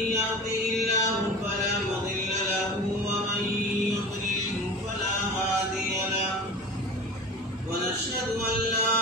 يهده الله فلا مضل له ومن يضلله فلا هادي له ونشهد أن لا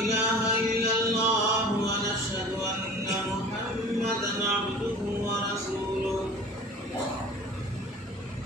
إله إلا الله ونشهد أن محمدا عبده ورسوله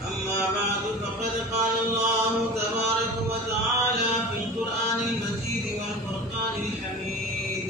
أما بعد فقد قال الله تبارك وتعالى في القرآن المجيد والفرقان الحميد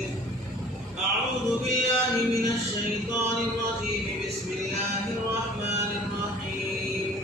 أعوذ بالله من الشيطان الرجيم بسم الله الرحمن الرحيم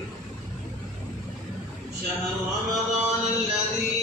شهر رمضان الذي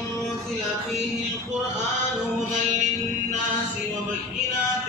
أنزل فيه القرآن هدى للناس وبينات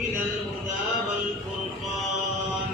من الهدى والفرقان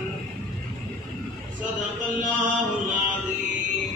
صدق الله العظيم.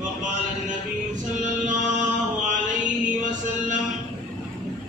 وقال النبي صلى الله عليه وسلم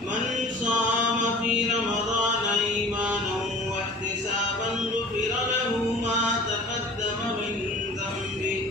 من صام في رمضان إيمانا واحتسابا غفر له ما تقدم من ذنبه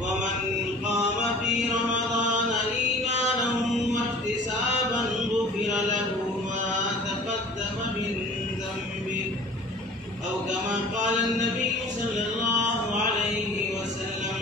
ومن قام في رمضان إيمانا واحتسابا غفر له ما تقدم من ذنبه أو كما قال النبي صلى الله عليه وسلم.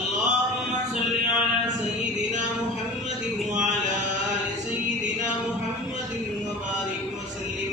اللهم صل على سيدنا محمد وعلى آل سيدنا محمد وبارك وسلم.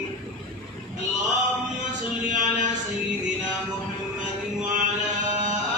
اللهم صل على سيدنا محمد وعلى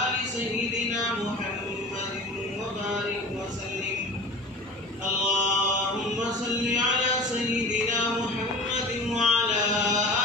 آل سيدنا محمد وبارك وسلم. اللهم صل على سيدنا محمد وعلى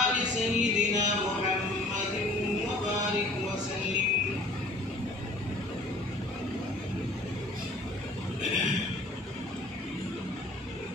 آل سيدنا محمد وبارك وسلم.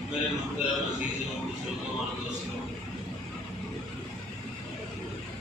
میرے محترم عزیزوں بزرگوں اور دوستوں،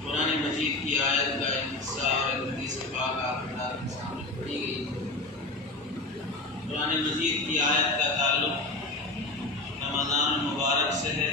قرآن مجید کی آیت کا ایک حصہ اور ایک حدیث پاک آپ کے سامنے پڑھی گئی. قرآن مجید کی آیت کا تعلق رمضان المبارک سے ہے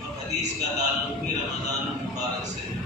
اور حدیث کا تعلق بھی رمضان المبارک سے ہے.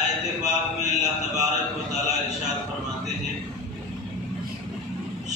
آیت پاک میں اللہ تبارک و تعالیٰ ارشاد فرماتے ہیں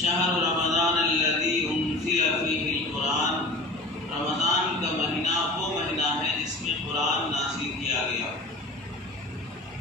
شہر رمضان الذی انزل فیہ القرآن، رمضان کا مہینہ وہ مہینہ ہے جس میں قرآن نازل کیا گیا.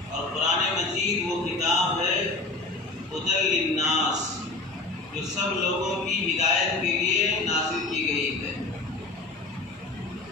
اور قرآن مجید وہ کتاب ہے ہدی للناس جو سب لوگوں کی ہدایت کے لیے نازل کی گئی ہے.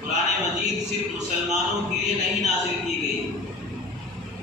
قرآن مجید صرف مسلمانوں کے لیے نہیں نازل کی گئی،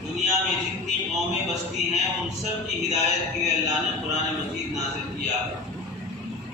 دنیا میں جتنی قومیں بستی ہیں ان سب کی ہدایت کے لیے اللہ نے قرآن مجید نازل کیا.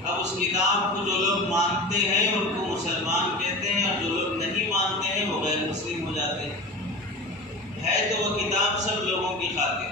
اب اس کتاب کو جو لوگ مانتے ہیں ان کو مسلمان کہتے ہیں اور جو لوگ نہیں مانتے ہیں وہ غیر مسلم ہو جاتے ہیں. ہے تو وہ کتاب سب لوگوں کی خاطر،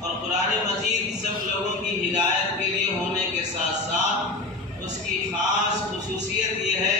اور قرآن مجید سب لوگوں کی ہدایت کے لیے ہونے کے ساتھ ساتھ اس کی خاص خصوصیت یہ ہے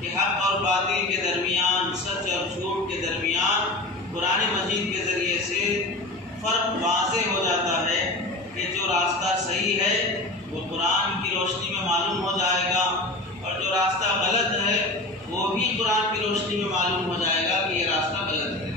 کہ حق اور باطل کے درمیان، سچ اور جھوٹ کے درمیان قرآن مجید کے ذریعے سے فرق واضح ہو جاتا ہے کہ جو راستہ صحیح ہے وہ قرآن کی روشنی میں معلوم ہو جائے گا اور جو راستہ غلط ہے وہ بھی قرآن کی روشنی میں معلوم ہو جائے گا کہ یہ راستہ غلط ہے.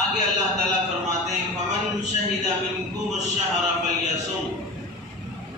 آگے اللہ تعالیٰ فرماتے ہیں فَمَنْ شَهِدَ مِنْكُمُ الشَّهْرَ فَلْيَصُمْ.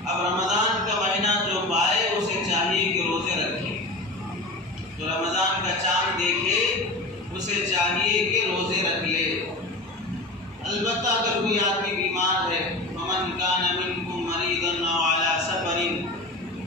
اب رمضان کا مہینہ جو پائے اسے چاہیے کہ روزے رکھے. جو رمضان کا چاند دیکھے اسے چاہیے کہ روزے رکھ لے. البتہ اگر کوئی آدمی بیمار ہے فَمَنْ كَانَ مِنْكُمْ مَرِيضًا أَوْ عَلَى سَفَرٍ،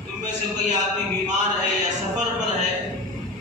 تم میں سے کوئی آدمی بیمار ہے یا سفر پر ہے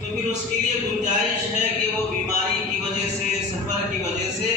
تو پھر اس کے لیے گنجائش ہے کہ وہ بیماری کی وجہ سے، سفر کی وجہ سے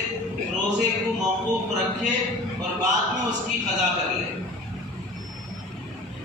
روزے کو موقوف رکھے اور بعد میں اس کی قضا کر لے.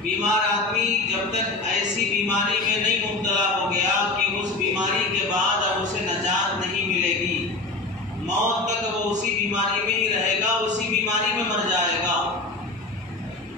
بیمار آدمی جب تک ایسی بیماری میں نہیں مبتلا ہو گیا کہ اس بیماری کے بعد اب اسے نجات نہیں ملے گی، موت تک وہ اسی بیماری میں ہی رہے گا، اسی بیماری میں مر جائے گا،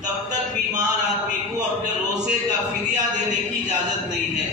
تب تک بیمار آدمی کو اپنے روزے کا فدیہ دینے کی اجازت نہیں ہے.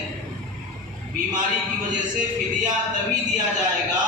بیماری کی وجہ سے فدیہ تبھی دیا جائے گا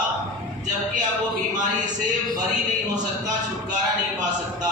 جبکہ اب وہ بیماری سے بری نہیں ہو سکتا، چھٹکارا نہیں پا سکتا.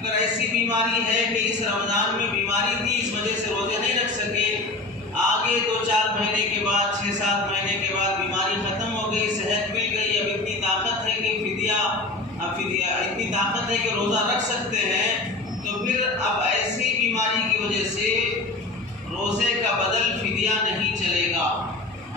اگر ایسی بیماری ہے کہ اس رمضان میں بیماری تھی اس وجہ سے روزے نہیں رکھ سکے، آگے 2-4 مہینے کے بعد، 6-7 مہینے کے بعد بیماری ختم ہو گئی، صحت مل گئی، اب اتنی طاقت ہے کہ اتنی طاقت ہے کہ روزہ رکھ سکتے ہیں، تو پھر اب ایسی بیماری کی وجہ سے روزے کا بدل فدیہ نہیں چلے گا.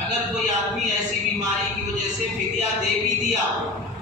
اگر کوئی آدمی ایسی بیماری کی وجہ سے فدیہ دے بھی دیا،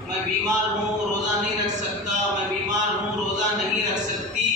میں بیمار ہوں روزہ نہیں رکھ سکتا، میں بیمار ہوں روزہ نہیں رکھ سکتی،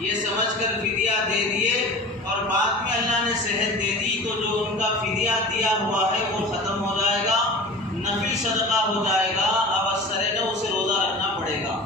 یہ سمجھ کر فدیہ دے دیے اور بعد میں اللہ نے صحت دے دی، تو جو ان کا فدیہ دیا ہوا ہے وہ ختم ہو جائے گا، نفل صدقہ ہو جائے گا، اب اثر نہ اسے روزہ رکھنا پڑے گا،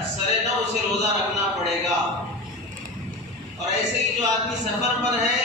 اثر نہ اسے روزہ رکھنا پڑے گا۔ اور ایسے ہی جو آدمی سفر پر ہے،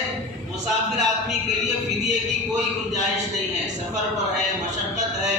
مسافر آدمی کے لیے فدیے کی کوئی گنجائش نہیں ہے، سفر پر ہے، مشقت ہے،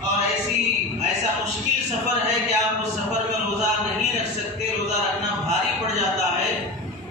اور ایسا مشکل سفر ہے کہ آپ اس سفر میں روزہ نہیں رکھ سکتے، روزہ رکھنا بھاری پڑ جاتا ہے،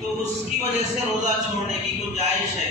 تو اس کی وجہ سے روزہ چھوڑنے کی گنجائش ہے،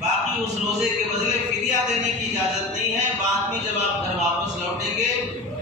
باقی اس روزے کے بدلے فدیہ دینے کی اجازت نہیں ہے۔ بعد میں جب آپ گھر واپس لوٹیں گے،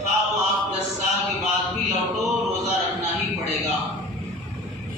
خواہ وہ آپ 10 سال کے بعد بھی لوٹو، روزہ رکھنا ہی پڑے گا۔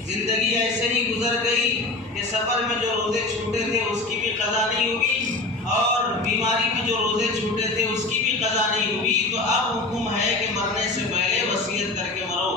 زندگی ایسے ہی گزر گئی کہ سفر میں جو روزے چھوٹے تھے اس کی بھی قضا نہیں ہوگی، اور بیماری میں جو روزے چھوٹے تھے اس کی بھی قضا نہیں ہوگی، تو اب حکم ہے کہ مرنے سے پہلے وصیت کر کے مرو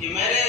کہ میری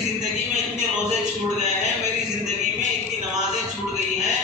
زندگی میں اتنے روزے چھوٹ گئے ہیں، میری زندگی میں اتنی نمازیں چھوٹ گئی ہیں،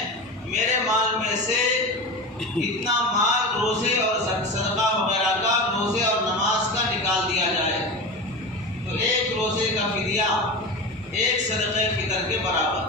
میرے مال میں سے اتنا مال روزے اور صدقہ وغیرہ کا، روزے اور نماز کا نکال دیا جائے، تو ایک روزے کا فدیہ ایک صدقہ فطر کے برابر،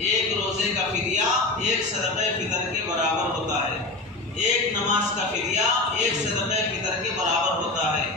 ایک روزے کا فدیہ ایک صدقہ فطر کے برابر ہوتا ہے، ایک نماز کا فدیہ ایک صدقہ فطر کے برابر ہوتا ہے۔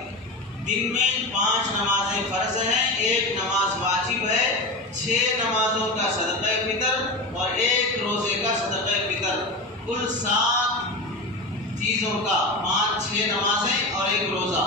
دن میں 5 نمازیں فرض ہیں، ایک نماز واجب ہے، 6 نمازوں کا صدقہ فطر اور ایک روزے کا صدقہ فطر، کل 7 چیزوں کا، 5-6 نمازیں اور ایک روزہ۔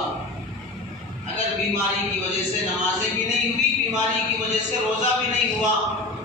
اگر بیماری کی وجہ سے نمازیں بھی نہیں ہوئی، بیماری کی وجہ سے روزہ بھی نہیں ہوا،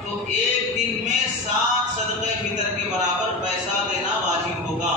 تو ایک دن میں 7 صدقہ فطر کے برابر پیسہ دینا واجب ہوگا۔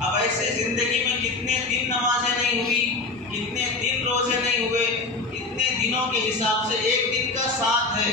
اب ایسے زندگی میں کتنے دن نمازیں نہیں ہوئی، کتنے دن روزے نہیں ہوئے، اتنے دنوں کے حساب سے ایک دن کا 7 ہے،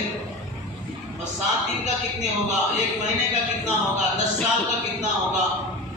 اور 7 دن کا کتنے ہوگا، ایک مہینے کا کتنا ہوگا، 10 سال کا کتنا ہوگا،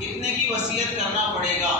کتنے کی وصیت کرنا پڑے گا۔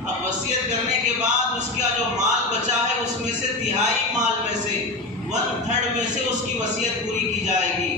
اب وصیت کرنے کے بعد اس کا جو مال بچا ہے اس میں سے 1/3 مال میں سے 1/3 میں سے اس کی وصیت پوری کی جائے گی۔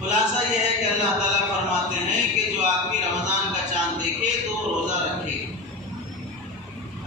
خلاصہ یہ ہے کہ اللہ تعالیٰ فرماتے ہیں کہ جو آدمی رمضان کا چاند دیکھے تو روزہ رکھے۔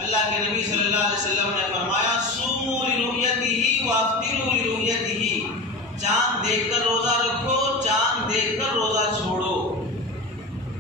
اللہ کے نبی صلی اللہ علیہ وسلم نے فرمایا صوموا لرؤیتہ وافطروا لرؤیتہ، چاند دیکھ کر روزہ رکھو، چاند دیکھ کر روزہ چھوڑو۔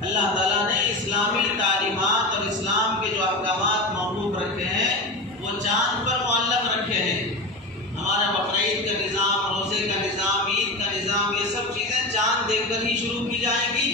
اللہ تعالیٰ نے اسلامی تعلیمات اور اسلام کے جو احکامات موقوف رکھے ہیں وہ چاند پر معلق رکھے ہیں۔ ہمارا بقرعید کا نظام، روزے کا نظام، عید کا نظام، یہ سب چیزیں چاند دیکھ کر ہی شروع کی جائیں گی،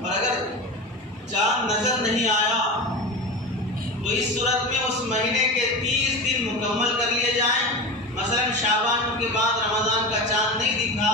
اور اگر چاند نظر نہیں آیا تو اس صورت میں اس مہینے کے 30 دن مکمل کر لیے جائیں۔ مثلا شعبان کے بعد رمضان کا چاند نہیں دکھا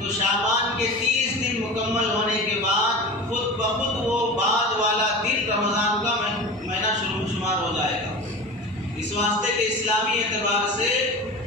تو شعبان کے 30 دن مکمل ہونے کے بعد خود بخود وہ بعد والا دن رمضان کا مہینہ شمار ہو جائے گا۔ اس واسطے کہ اسلامی اعتبار سے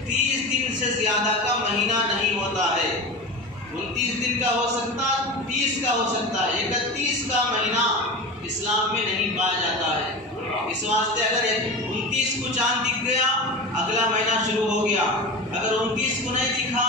30 دن سے زیادہ کا مہینہ نہیں ہوتا ہے، 29 دن کا ہو سکتا، 30 کا ہو سکتا ہے، 31 کا مہینہ اسلام میں نہیں پایا جاتا ہے۔ اس واسطے اگر 29 کو چاند دکھ گیا اگلا مہینہ شروع ہو گیا، اگر 29 کو نہیں دکھا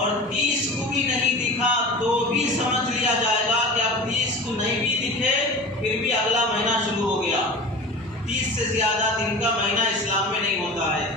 اور 30 کو بھی نہیں دکھا تو بھی سمجھ لیا جائے گا کہ اب 30 کو نہیں بھی دکھے پھر بھی اگلا مہینہ شروع ہو گیا۔ 30 سے زیادہ دن کا مہینہ اسلام میں نہیں ہوتا ہے۔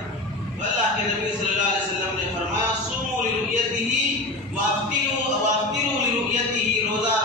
اللہ کے نبی صلی اللہ علیہ وسلم نے فرمایا صوموا لرؤیتہ وافطروا لرؤیتہ، روزہ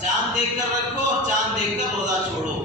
چاند دیکھ کر رکھو اور چاند دیکھ کر روزہ چھوڑو۔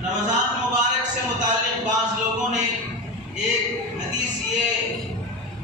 رمضان مبارک سے متعلق بعض لوگوں نے ایک حدیث یہ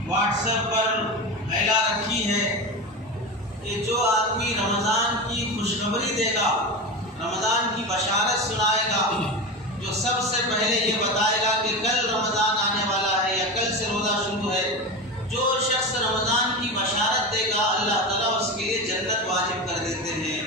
واٹس ایپ پر پھیلا رکھی ہے کہ جو آدمی رمضان کی خوشخبری دے گا، رمضان کی بشارت سنائے گا، جو سب سے پہلے یہ بتائے گا کہ کل رمضان آنے والا ہے یا کل سے روزہ شروع ہے، جو شخص رمضان کی بشارت دے گا اللہ تعالیٰ اس کے لیے جنت واجب کر دیتے ہیں،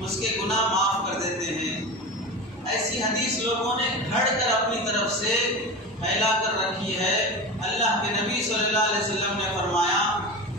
اس کے گناہ معاف کر دیتے ہیں۔ ایسی حدیث لوگوں نے گھڑ کر اپنی طرف سے پھیلا کر رکھی ہے۔ اللہ کے نبی صلی اللہ علیہ وسلم نے فرمایا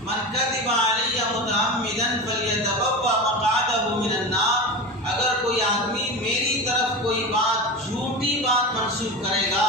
من کذب علی متعمدا فلیتبوأ مقعدہ من النار، اگر کوئی آدمی میری طرف کوئی بات، جھوٹی بات منسوب کرے گا،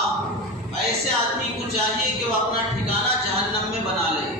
ایسے آدمی کو چاہیے کہ وہ اپنا ٹھکانہ جہنم میں بنا لے۔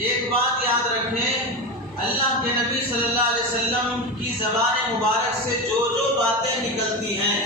ایک بات یاد رکھیں، اللہ کے نبی صلی اللہ علیہ وسلم کی زبان مبارک سے جو باتیں نکلتی ہیں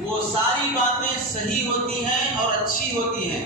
وہ ساری باتیں صحیح ہوتی ہیں اور اچھی ہوتی ہیں۔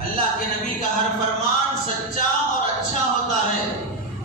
اللہ کے نبی کا ہر فرمان سچا اور اچھا ہوتا ہے،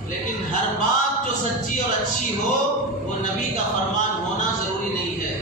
لیکن ہر بات جو سچی اور اچھی ہو وہ نبی کا فرمان ہونا ضروری نہیں ہے۔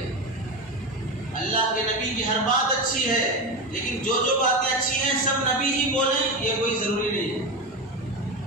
اللہ کے نبی کی ہر بات اچھی ہے، لیکن جو باتیں اچھی ہیں سب نبی ہی بولیں یہ کوئی ضروری نہیں ہے۔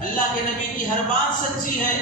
اللہ کے نبی کی ہر بات سچی ہے،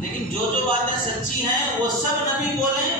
لیکن جو باتیں سچی ہیں وہ سب نبی بولیں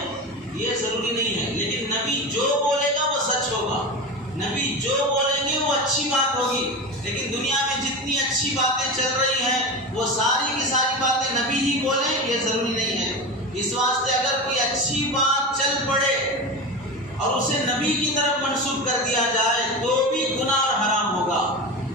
یہ ضروری نہیں ہے۔ لیکن نبی جو بولے گا وہ سچ ہوگا، نبی جو بولیں گے وہ اچھی بات ہوگی۔ لیکن دنیا میں جتنی اچھی باتیں چل رہی ہیں وہ ساری کی ساری باتیں نبی ہی بولیں یہ ضروری نہیں ہے۔ اس واسطے اگر کوئی اچھی بات چل پڑے اور اسے نبی کی طرف منسوب کر دیا جائے تو بھی گناہ اور حرام ہوگا،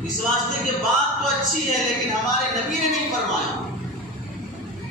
اس واسطے کہ بات تو اچھی ہے لیکن ہمارے نبی نے نہیں فرمایا۔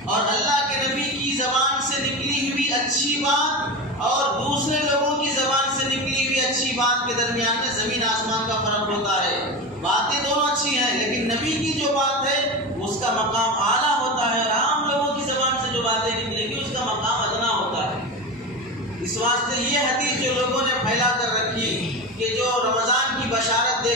اور اللہ کے نبی کی زبان سے نکلی ہوئی اچھی بات اور دوسرے لوگوں کی زبان سے نکلی ہوئی اچھی بات کے درمیان میں زمین آسمان کا فرق ہوتا ہے۔ باتیں دونوں اچھی ہیں، لیکن نبی کی جو بات ہے اس کا مقام اعلیٰ ہوتا ہے، اور عام لوگوں کی زبان سے جو باتیں نکلیں گی اس کا مقام ادنا ہوتا ہے۔ اس واسطے یہ حدیث جو لوگوں نے پھیلا کر رکھی کہ جو رمضان کی بشارت دے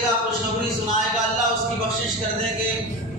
گا، خوشخبری سنائے گا، اللہ اس کی بخشش کر دیں گے،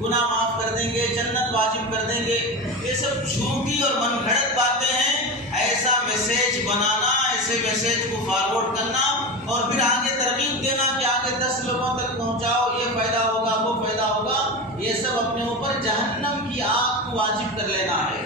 گناہ معاف کر دیں گے، جنت واجب کر دیں گے، یہ سب جھوٹی اور من گھڑت باتیں ہیں۔ ایسا میسیج بنانا، ایسے میسیج کو فارورڈ کرنا اور پھر آگے ترغیب دینا کہ آگے 10 لوگوں تک پہنچاؤ، یہ فائدہ ہوگا وہ فائدہ ہوگا، یہ سب اپنے اوپر جہنم کی آگ کو واجب کر لینا ہے۔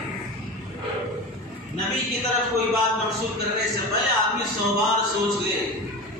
نبی کی طرف کوئی بات منسوخ کرنے سے پہلے آدمی 100 بار سوچ لے،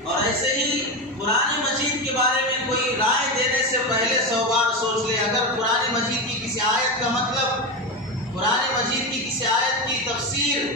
اور ایسے ہی قرآن مجید کے بارے میں کوئی رائے دینے سے پہلے 100 بار سوچ لے۔ اگر قرآن مجید کی کسی آیت کا مطلب، قرآن مجید کی کسی آیت کی تفسیر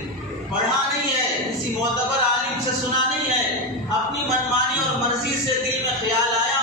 پڑھا نہیں ہے، کسی معتبر عالم سے سنا نہیں ہے، اپنی منمانی اور مرضی سے دل میں خیال آیا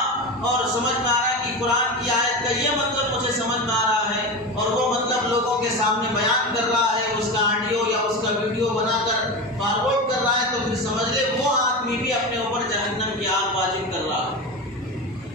اور سمجھ میں آ رہا ہے کہ قرآن کی آیت کا یہ مطلب مجھے سمجھ میں آ رہا ہے اور وہ مطلب لوگوں کے سامنے بیان کر رہا ہے، اس کا آڈیو یا اس کا ویڈیو بنا کر فارورڈ کر رہا ہے، تو پھر سمجھ لے وہ آدمی بھی اپنے اوپر جہنم کی آگ واجب کر رہا ہے۔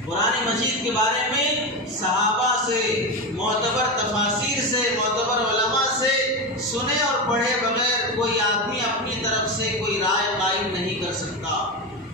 قرآن مجید کے بارے میں صحابہ سے، معتبر تفاسیر سے، معتبر علماء سے سنے اور پڑھے بغیر کوئی آدمی اپنی طرف سے کوئی رائے قائم نہیں کر سکتا۔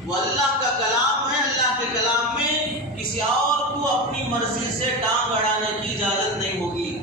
وہ اللہ کا کلام ہے، اللہ کے کلام میں کسی اور کو اپنی مرضی سے ٹانگ اڑانے کی اجازت نہیں ہوگی۔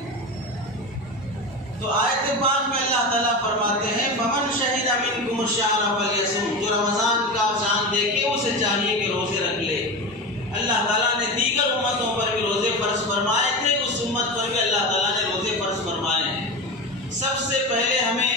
تو آیت پاک میں اللہ تعالیٰ فرماتے ہیں فمن شہد منکم الشہر فلیصم، جو رمضان کا چاند دیکھے اسے چاہیے کہ روزے رکھ لے۔ اللہ تعالیٰ نے دیگر امتوں پر بھی روزے فرض فرمائے تھے، اس امت پر بھی اللہ تعالیٰ نے روزے فرض فرمائے ہیں۔ سب سے پہلے ہمیں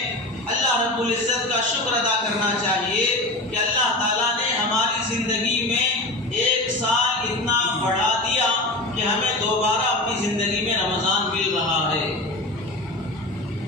اللہ رب العزت کا شکر ادا کرنا چاہیے کہ اللہ تعالیٰ نے ہماری زندگی میں 1 سال اتنا بڑھا دیا کہ ہمیں دوبارہ اپنی زندگی میں رمضان مل رہا ہے۔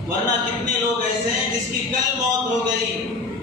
ورنہ کتنے لوگ ایسے ہیں جس کی کل موت ہو گئی،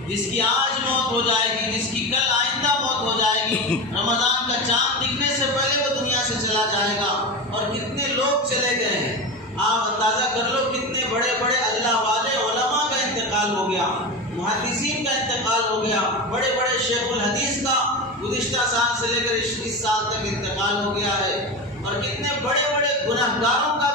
جس کی آج موت ہو جائے گی، جس کی کل آئندہ موت ہو جائے گی، رمضان کا چاند دکھنے سے پہلے وہ دنیا سے چلا جائے گا، اور کتنے لوگ چلے گئے ہیں۔ آپ اندازہ کر لو کتنے بڑے بڑے اللہ والے علماء کا انتقال ہو گیا، محدثین کا انتقال ہو گیا، بڑے بڑے شیخ الحدیث کا گزشتہ سال سے لے کر اس سال تک انتقال ہو گیا ہے، اور کتنے بڑے بڑے گنہگاروں کا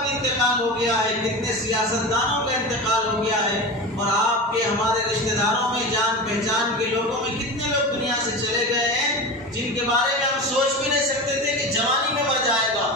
بھی انتقال ہو گیا ہے، کتنے سیاستدانوں کا انتقال ہو گیا ہے، اور آپ کے ہمارے رشتہ داروں میں جان پہچان کے لوگوں میں کتنے لوگ دنیا سے چلے گئے ہیں جن کے بارے میں ہم سوچ بھی نہیں سکتے تھے کہ جوانی میں مر جائے گا۔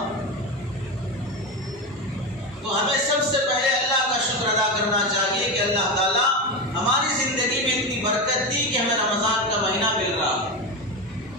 تو ہمیں سب سے پہلے اللہ کا شکر ادا کرنا چاہیے کہ اللہ تعالیٰ ہماری زندگی میں اتنی برکت دی کہ ہمیں رمضان کا مہینہ مل رہا ہے۔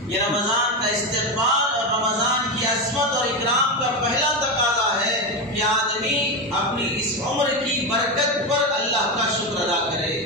یہ رمضان کا استقبال اور رمضان کی عظمت اور اکرام کا پہلا تقاضا ہے کہ آدمی اپنی اس عمر کی برکت پر اللہ کا شکر ادا کرے۔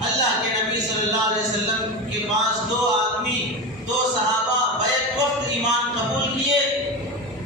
اللہ کے نبی صلی اللہ علیہ وسلم کے پاس 2 آدمی، 2 صحابہ بیک وقت ایمان قبول کیے،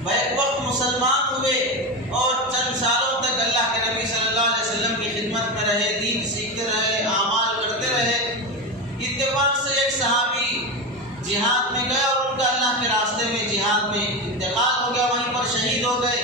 بیک وقت مسلمان ہوئے اور چند سالوں تک اللہ کے نبی صلی اللہ علیہ وسلم کی خدمت میں رہے، دین سیکھتے رہے، اعمال کرتے رہے۔ اتفاق سے ایک صحابی جہاد میں گئے اور ان کا اللہ کے راستے میں جہاد میں انتقال ہو گیا، وہیں پر شہید ہو گئے،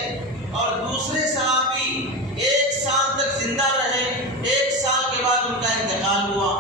اور دوسرے صحابی 1 سال تک زندہ رہے، 1 سال کے بعد ان کا انتقال ہوا۔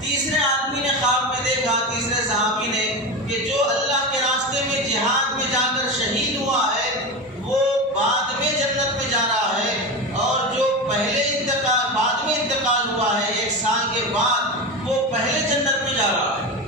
تیسرے آدمی آدمی نے خواب میں دیکھا، تیسرے صحابی نے، کہ جو اللہ کے راستے میں جہاد میں جا کر شہید ہوا ہے وہ بعد میں جنت میں جا رہا ہے، اور جو بعد میں انتقال ہوا ہے 1 سال کے بعد، وہ پہلے جنت میں جا رہا ہے۔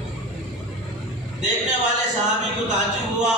دیکھنے والے صحابی کو تعجب ہوا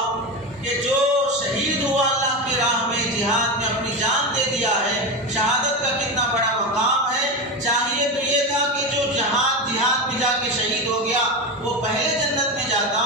کہ جو شہید ہوا اللہ کی راہ میں جہاد میں اپنی جان دے دیا ہے، شہادت کا کتنا بڑا مقام ہے۔ چاہیے تو یہ تھا کہ جو جہاد میں جا کے شہید ہو گیا وہ پہلے جنت میں جاتا،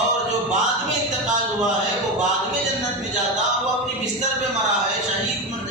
اور جو بعد میں انتقال ہوا ہے وہ بعد میں جنت میں جاتا۔ وہ اپنی بستر پہ مرا ہے،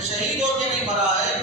شہید ہو کے نہیں مرا ہے۔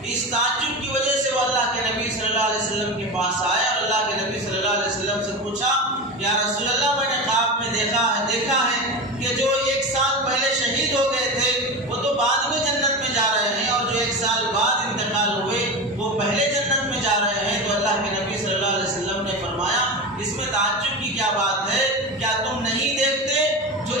اس تعجب کی وجہ سے وہ اللہ کے نبی صلی اللہ علیہ وسلم کے پاس آیا، اور اللہ کے نبی صلی اللہ علیہ وسلم سے پوچھا، یا رسول اللہ، میں نے خواب میں دیکھا ہے کہ جو 1 سال پہلے شہید ہو گئے تھے وہ تو بعد میں جنت میں جا رہے ہیں، اور جو 1 سال بعد انتقال ہوئے وہ پہلے جنت میں جا رہے ہیں۔ تو اللہ کے نبی صلی اللہ علیہ وسلم نے فرمایا، اس میں تعجب کی کیا بات ہے؟ کیا تم نہیں دیکھتے جو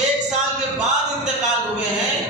1 سال کے بعد انتقال ہوئے ہیں،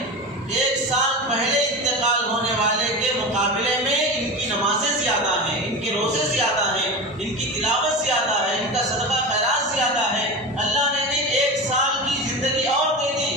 1 سال پہلے انتقال ہونے والے کے مقابلے میں ان کی نمازیں زیادہ ہیں، ان کے روزے زیادہ ہیں، ان کی تلاوت زیادہ ہے، ان کا صدقہ خیرات زیادہ ہے۔ اللہ نے انہیں 1 سال کی زندگی اور دے دی،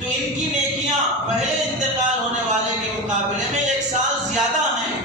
تو ان کی نیکیاں پہلے انتقال ہونے والے کے مقابلے میں 1 سال زیادہ ہیں۔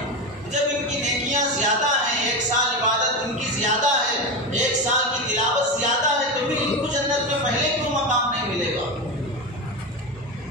جب ان کی نیکیاں زیادہ ہیں، 1 سال عبادت ان کی زیادہ ہے، 1 سال کی تلاوت زیادہ ہے، تو پھر ان کو جنت میں پہلے کیوں مقام نہیں ملے گا؟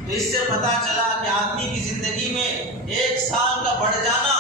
تو اس سے پتہ چلا کہ آدمی کی زندگی میں 1 سال کا بڑھ جانا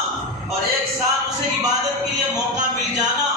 اور 1 سال اسے عبادت کے لیے موقع مل جانا،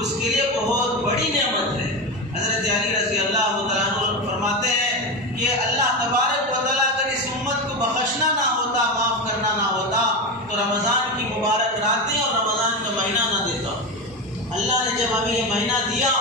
اس کے لیے بہت بڑی نعمت ہے۔ حضرت علی رضی اللہ تعالیٰ عنہ فرماتے ہیں کہ اللہ تبارک و تعالیٰ اگر اس امت کو بخشنا نہ ہوتا، معاف کرنا نہ ہوتا، تو رمضان کی مبارک راتیں اور رمضان کا مہینہ نہ دیتا۔ اللہ نے جب ہمیں یہ مہینہ دیا،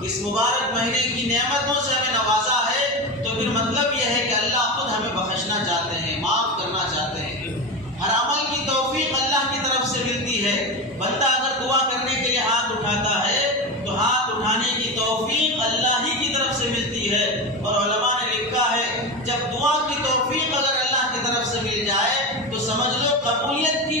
اس مبارک مہینے کی نعمتوں سے ہمیں نوازا ہے، تو پھر مطلب یہ ہے کہ اللہ خود ہمیں بخشنا چاہتے ہیں، معاف کرنا چاہتے ہیں۔ ہر عمل کی توفیق اللہ کی طرف سے ملتی ہے۔ بندہ اگر دعا کرنے کے لیے ہاتھ اٹھاتا ہے تو ہاتھ اٹھانے کی توفیق اللہ ہی کی طرف سے ملتی ہے، اور علماء نے لکھا ہے جب دعا کی توفیق اگر اللہ کی طرف سے مل جائے تو سمجھ لو قبولیت کی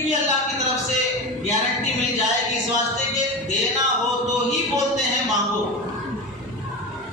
بھی اللہ کی طرف سے گارنٹی مل جائے گی، اس واسطے کہ دینا ہو تو ہی بولتے ہیں مانگو،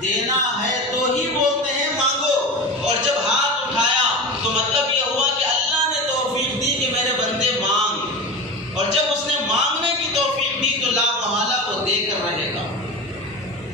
دینا ہے تو ہی بولتے ہیں مانگو۔ اور جب ہاتھ اٹھایا تو مطلب یہ ہوا کہ اللہ نے توفیق دی کہ میرے بندے مانگ، اور جب اس نے مانگنے کی توفیق دی تو لا محالہ وہ دے کر رہے گا۔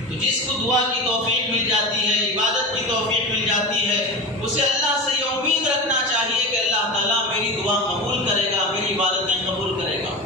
تو جس کو دعا کی توفیق مل جاتی ہے، عبادت کی توفیق مل جاتی ہے، اسے اللہ سے یہ امید رکھنا چاہیے کہ اللہ تعالیٰ میری دعا قبول کرے گا، میری عبادتیں قبول کرے گا۔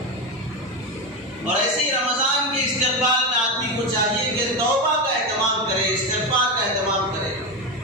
اور ایسے ہی رمضان کے استقبال میں آدمی کو چاہیے کہ توبہ کا اہتمام کرے، استغفار کا اہتمام کرے۔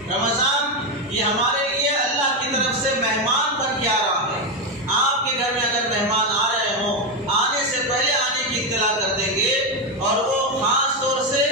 رمضان یہ ہمارے لیے اللہ کی طرف سے مہمان بن کے آ رہا ہے۔ آپ کے گھر میں اگر مہمان آ رہے ہوں، آنے سے پہلے آنے کی اطلاع کر دیں گے، اور وہ خاص طور سے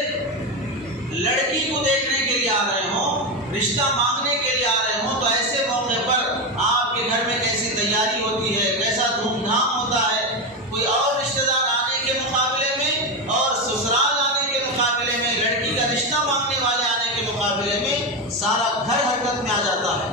لڑکی کو دیکھنے کے لیے آ رہے ہوں، رشتہ مانگنے کے لیے آ رہے ہوں، تو ایسے موقع پر آپ کے گھر میں کیسی تیاری ہوتی ہے، کیسا دھوم دھام ہوتا ہے۔ کوئی اور رشتہ دار آنے کے مقابلے میں اور سسرال آنے کے مقابلے میں، لڑکی کا رشتہ مانگنے والے آنے کے مقابلے میں سارا گھر حرکت میں آ جاتا ہے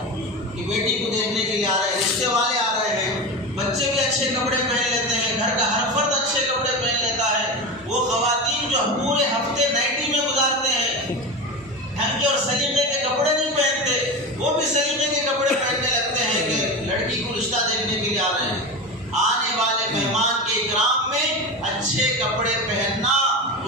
کہ بیٹی کو دیکھنے کے لیے آ رہے ہیں، رشتے والے آ رہے ہیں۔ بچے بھی اچھے کپڑے پہن لیتے ہیں، گھر کا ہر فرد اچھے کپڑے پہن لیتا ہے۔ وہ خواتین جو پورے ہفتے نائٹی میں گزارتے ہیں، ڈھنگ کے اور سلیقے کے کپڑے نہیں پہنتے، وہ بھی سلیقے کے کپڑے پہننے لگتے ہیں کہ لڑکی کو رشتہ دیکھنے کے لیے آ رہے ہیں۔ آنے والے مہمان کے اکرام میں اچھے کپڑے پہننا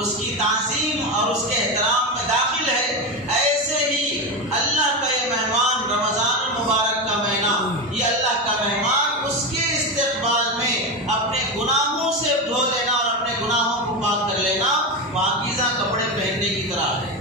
اس کی تعظیم اور اس کے احترام میں داخل ہے۔ ایسے ہی اللہ کا یہ مہمان رمضان المبارک کا مہینہ، یہ اللہ کا مہمان، اس کے استقبال میں اپنے گناہوں سے دھو لینا اور اپنے گناہوں کو پاک کر لینا پاکیزہ کپڑے پہننے کی طرح ہے۔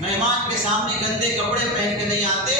مہمان کے سامنے گندے کپڑے پہن کے نہیں آتے،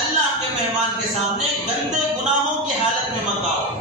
اللہ کے مہمان کے سامنے گندے گناہوں کی حالت میں مت آؤ۔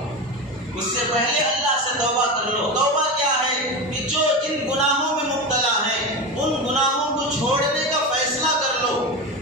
اس سے پہلے اللہ سے توبہ کر لو۔ توبہ کیا ہے؟ کہ جو جن گناہوں میں مبتلا ہیں ان گناہوں کو چھوڑنے کا فیصلہ کر لو،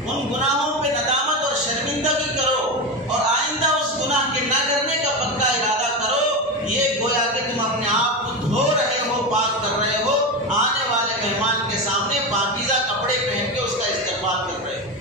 ان گناہوں پہ ندامت اور شرمندگی کرو، اور آئندہ اس گناہ کے نہ کرنے کا پکا ارادہ کرو۔ یہ گویا کہ تم اپنے آپ کو دھو رہے ہو، پاک کر رہے ہو، آنے والے مہمان کے سامنے پاکیزہ کپڑے پہن کے اس کا استقبال کر رہے ہو۔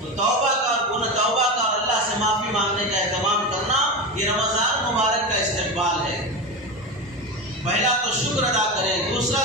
تو توبہ کا اور اللہ سے معافی مانگنے کا اہتمام کرنا، یہ رمضان مبارک کا استقبال ہے۔ پہلا تو شکر ادا کریں، دوسرا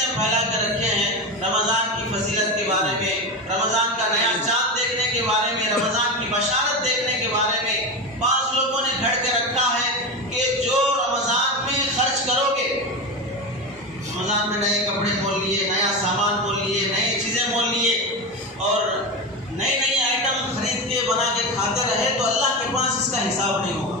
کھاتے رہے تو اللہ کے پاس اس کا حساب نہیں ہوگا۔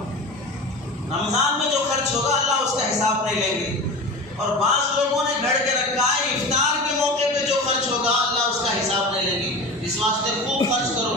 رمضان میں جو خرچ ہوگا اللہ اس کا حساب نہیں لیں گے۔ اور بعض لوگوں نے گھڑ کے رکھا ہے افطار کے موقع پہ جو خرچ ہوگا اللہ اس کا حساب نہیں لیں گے۔ اس واسطے خوب خرچ کرو۔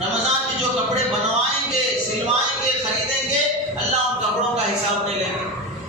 رمضان میں جو کپڑے بنوائیں گے، سلوائیں گے، خریدیں گے، اللہ ان کپڑوں کا حساب نہیں لیں گے۔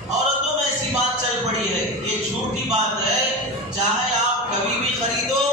عورتوں میں ایسی بات چل پڑی ہے، یہ جھوٹی بات ہے، چاہے آپ کبھی بھی خریدو،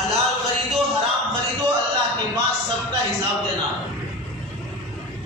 حلال خریدو، حرام خریدو، اللہ کے پاس سب کا حساب دینا۔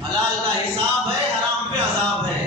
حلال کا حساب ہے، حرام پہ عذاب ہے۔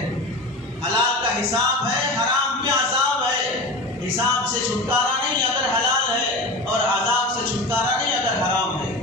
حلال کا حساب ہے، حرام پہ عذاب ہے۔ حساب سے چھٹکارا نہیں اگر حلال ہے، اور عذاب سے چھٹکارا نہیں اگر حرام ہے۔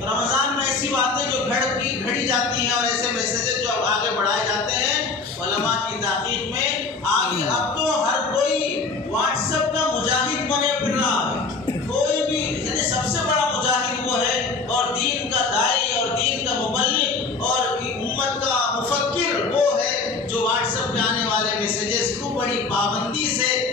تو رمضان میں ایسی باتیں جو گھڑی جاتی ہیں اور ایسے میسیجز جو آگے بڑھائے جاتے ہیں علماء کی تحقیق میں، آگے اب تو ہر کوئی واٹس ایپ کا مجاہد بنے پھر رہا ہے۔ کوئی بھی یعنی سب سے بڑا مجاہد وہ ہے، اور دین کا داعی اور دین کا مبلغ اور امت کا مفکر وہ ہے جو واٹس ایپ پہ آنے والے میسیجز کو بڑی پابندی سے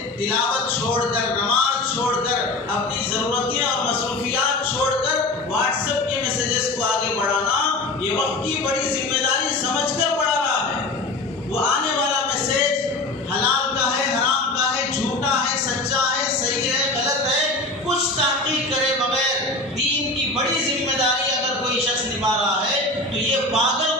تلاوت چھوڑ کر، نماز چھوڑ کر، اپنی ضرورتیں اور مصروفیات چھوڑ کر واٹس ایپ کے میسیجز کو آگے بڑھانا یہ وقت کی بڑی ذمہ داری سمجھ کر بڑھا رہا ہے۔ وہ آنے والا میسیج حلال کا ہے، حرام کا ہے، جھوٹا ہے، سچا ہے، صحیح ہے، غلط ہے، کچھ تحقیق کرے بغیر دین کی بڑی ذمہ داری اگر کوئی شخص نبھا رہا ہے تو یہ پاگل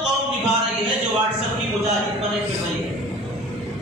قوم نبھا رہی ہے جو واٹس ایپ کی مجاہد بنے پھر رہی ہے۔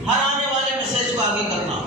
ہر آنے والے میسیج کو آگے کرنا۔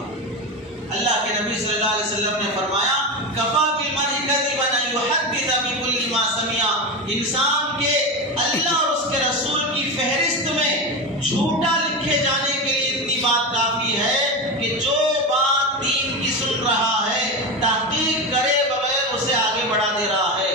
اللہ کے نبی صلی اللہ علیہ وسلم نے فرمایا کفا بالمرء کذبا ان یحدث بكل ما سمع، انسان کے اللہ اور اس کے رسول کی فہرست میں جھوٹا لکھے جانے کے لیے اتنی بات کافی ہے کہ جو بات دین کی سن رہا ہے تحقیق کرے بغیر اسے آگے بڑھا دے رہا ہے۔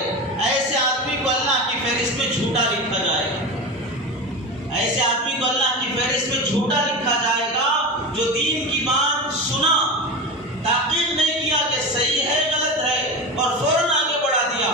ایسے آدمی کو اللہ کی فہرست میں جھوٹا لکھا جائے گا۔ ایسے آدمی کو اللہ کی فہرست میں جھوٹا لکھا جائے گا جو دین کی بات سنا، تحقیق نہیں کیا کہ صحیح ہے غلط ہے اور فوراً آگے بڑھا دیا۔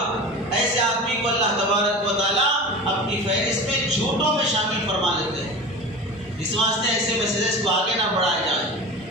ایسے آدمی کو اللہ تبارک و تعالیٰ اپنی فہرست میں جھوٹوں میں شامل فرما لیتے ہیں۔ اس واسطے ایسے میسیجز کو آگے نہ بڑھایا جائے۔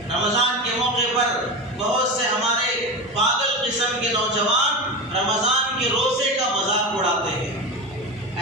رمضان کے موقع پر بہت سے ہمارے پاگل قسم کے نوجوان رمضان کے روزے کا مذاق اڑاتے ہیں،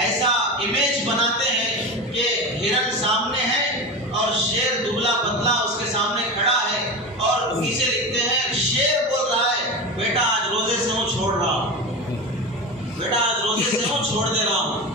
ایسا امیج بناتے ہیں کہ ہرن سامنے ہے اور شیر دبلا پتلا اس کے سامنے کھڑا ہے اور نیچے لکھتے ہیں شیر بول رہا ہے بیٹا آج روزے سے ہوں چھوڑ رہا ہوں، بیٹا آج روزے سے ہوں چھوڑ دے رہا ہوں۔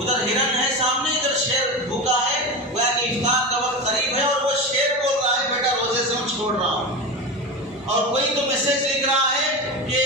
ادھر ہرن ہے سامنے، ادھر شیر بھوکا ہے، گویا کہ افطار کا وقت قریب ہے اور وہ شیر بول رہا ہے بیٹا روزے سے ہوں چھوڑ رہا ہوں۔ اور کوئی تو میسج لکھ رہا ہے کہ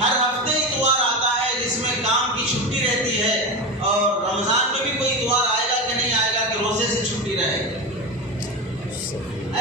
ہر ہفتے اتوار آتا ہے جس میں کام کی چھٹی رہتی ہے، اور رمضان میں بھی کوئی اتوار آئے گا کہ نہیں آئے گا کہ روزے سے چھٹی رہے گی۔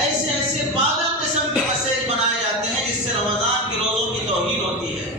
ایسے ایسے پاگل قسم کے میسج بنائے جاتے ہیں جس سے رمضان کے روزوں کی توہین ہوتی ہے۔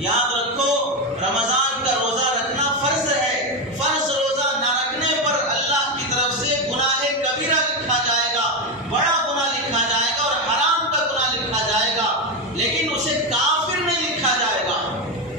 یاد رکھو رمضان کا روزہ رکھنا فرض ہے، فرض روزہ نہ رکھنے پر اللہ کی طرف سے گناہ کبیرہ لکھا جائے گا، بڑا گناہ لکھا جائے گا اور حرام کا گناہ لکھا جائے گا، لیکن اسے کافر نہیں لکھا جائے گا،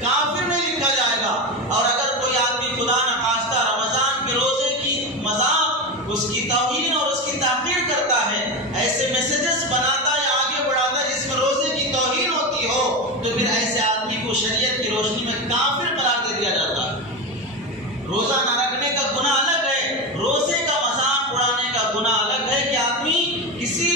کافر نہیں لکھا جائے گا۔ اور اگر کوئی آدمی خدا نخواستہ رمضان کے روزے کی مذاق، اس کی توہین اور اس کی تحقیر کرتا ہے، ایسے میسیجز بناتا ہے آگے بڑھاتا ہے جس میں روزے کی توہین ہوتی ہو، تو پھر ایسے آدمی کو شریعت کی روشنی میں کافر قرار دے دیا جاتا ہے۔ روزہ نہ رکھنے کا گناہ الگ ہے، روزے کا مذاق اڑانے کا گناہ الگ ہے کہ آدمی کسی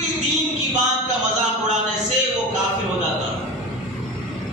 بھی دین کی بات کا مذاق اڑانے سے وہ کافر ہو جاتا ہے۔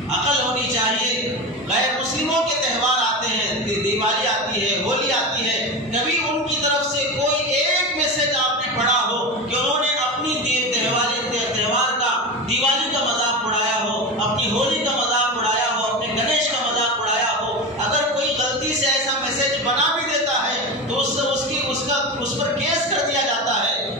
عقل ہونی چاہیے۔ غیر مسلموں کے تہوار آتے ہیں، دیوالی آتی ہے، ہولی آتی ہے، کبھی ان کی طرف سے کوئی ایک میسج آپ نے پڑھا ہو کہ انہوں نے اپنی تہوار کا، دیوالی کا مذاق اڑایا ہو، اپنی ہولی کا مذاق اڑایا ہو، اپنے گنیش کا مذاق اڑایا ہو؟ اگر کوئی غلطی سے ایسا میسج بنا بھی دیتا ہے تو اس پر کیس کر دیا جاتا ہے،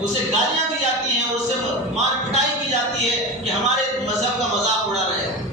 اسے گالیاں دی جاتی ہیں، اس سے مار پٹائی کی جاتی ہے کہ ہمارے مذہب کا مذاق اڑا رہے ہیں۔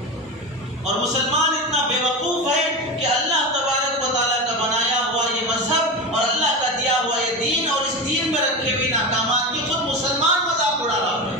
اور مسلمان اتنا بے وقوف ہے کہ اللہ تبارک و تعالیٰ کا بنایا ہوا یہ مذہب اور اللہ کا دیا ہوا یہ دین اور اس دین میں رکھے ہوئے احکامات کی خود مسلمان مذاق اڑا رہا ہے،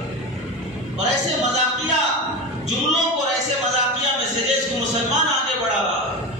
اور ایسے مذاقیہ جملوں کو اور ایسے مذاقیہ میسیجز کو مسلمان آگے بڑھا رہا ہے۔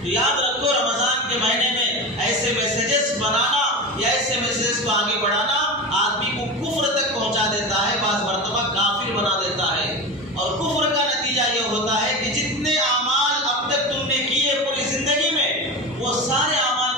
تو یاد رکھو رمضان کے مہینے میں ایسے میسیجز بنانا یا ایسے میسیجز کو آگے بڑھانا آدمی کو کفر تک پہنچا دیتا ہے، بعض مرتبہ کافر بنا دیتا ہے۔ اور کفر کا نتیجہ یہ ہوتا ہے کہ جتنے اعمال اب تک تم نے کیے پوری زندگی میں وہ سارے اعمال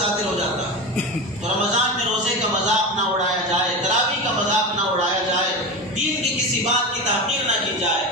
صادر ہو جاتا ہے۔ تو رمضان میں روزے کا مذاق نہ اڑایا جائے، تراویح کا مذاق نہ اڑایا جائے، دین کی کسی بات کی تحقیر نہ کی جائے۔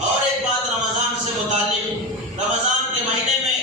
اور ایک بات رمضان سے متعلق، رمضان کے مہینے میں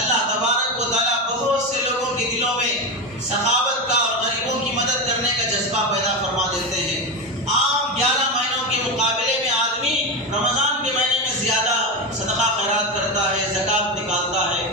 اللہ تبارک و تعالیٰ بہت سے لوگوں کے دلوں میں سخاوت کا اور غریبوں کی مدد کرنے کا جذبہ پیدا فرما دیتے ہیں۔ عام 11 مہینوں کے مقابلے میں آدمی رمضان کے مہینے میں زیادہ صدقہ خیرات کرتا ہے، زکوٰۃ نکالتا ہے۔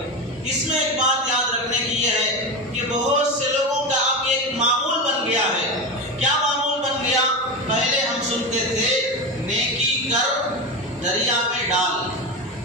اس میں ایک بات یاد رکھنے کی یہ ہے کہ بہت سے لوگوں کا اب ایک معمول بن گیا ہے۔ کیا معمول بن گیا؟ پہلے ہم سنتے تھے نیکی کر دریا میں ڈال،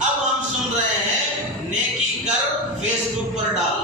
اب ہم سن رہے ہیں نیکی کر فیس بک پر ڈال۔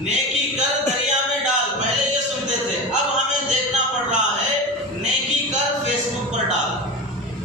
نیکی کر دریا میں ڈال، پہلے یہ سنتے تھے، اب ہمیں دیکھنا پڑ رہا ہے نیکی کر فیس بک پر ڈال۔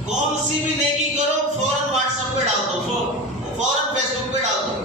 کون سی بھی نیکی کرو فوراً واٹس ایپ پہ ڈال دو، فوراً فیس بک پہ ڈال دو۔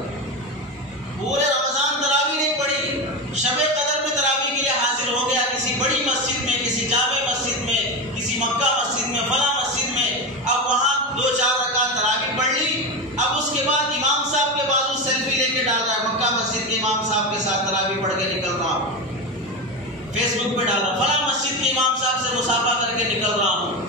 پورے رمضان تراویح نہیں پڑھی، شب قدر میں تراویح کے لیے حاضر ہو گیا کسی بڑی مسجد میں، کسی جامع مسجد میں، کسی مکہ مسجد میں، فلاں مسجد میں، اب وہاں 2-4 رکعت تراویح پڑھ لی۔ اب اس کے بعد امام صاحب کے بازو سیلفی لے کے ڈال رہا ہے، مکہ مسجد کے امام صاحب کے ساتھ تراویح پڑھ کے نکل رہا ہوں، فیس بک پہ ڈال رہا ہوں، فلاں مسجد کے امام صاحب سے مصافحہ کر کے نکل رہا ہوں،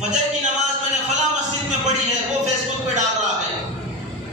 فجر کی نماز میں نے فلاں مسجد میں پڑھی ہے، وہ فیس بک پہ ڈال رہا ہے،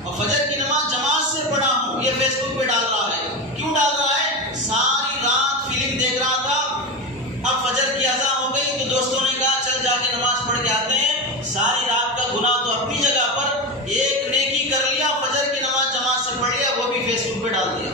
اور فجر کی نماز جماعت سے پڑھا ہوں، یہ فیس بک پہ ڈال رہا ہے۔ کیوں ڈال رہا ہے؟ ساری رات فلم دیکھ رہا تھا، اب فجر کی اذان ہو گئی تو دوستوں نے کہا چل جا کے نماز پڑھ کے آتے ہیں۔ ساری رات کا گناہ تو اپنی جگہ پر، ایک نیکی کر لیا، فجر کی نماز جماعت سے پڑھ لیا، وہ بھی فیس بک پہ ڈال دیا۔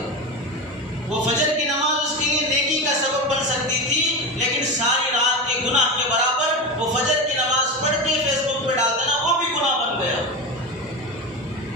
وہ فجر کی نماز اس کے لیے نیکی کا سبب بن سکتی تھی، لیکن ساری رات کے گناہ کے برابر وہ فجر کی نماز پڑھ کے فیس بک پہ ڈال دینا، وہ بھی گناہ بن گیا۔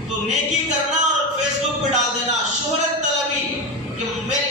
تو نیکی کرنا اور فیس بک پہ ڈال دینا، شہرت طلبی کہ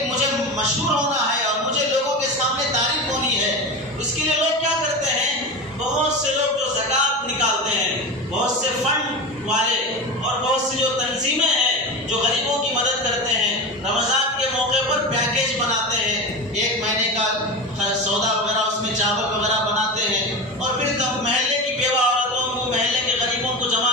مجھے مشہور ہونا ہے اور مجھے لوگوں کے سامنے تعریف ہونی ہے، اس کے لیے لوگ کیا کرتے ہیں؟ بہت سے لوگ جو زکوٰۃ نکالتے ہیں، بہت سے فنڈ والے اور بہت سی جو تنظیمیں ہیں جو غریبوں کی مدد کرتے ہیں، رمضان کے موقع پر پیکیج بناتے ہیں، 1 مہینے کا سودا وغیرہ اس میں چاول وغیرہ بناتے ہیں، اور پھر محلے کی بیوہ عورتوں کو، محلے کے غریبوں کو جمع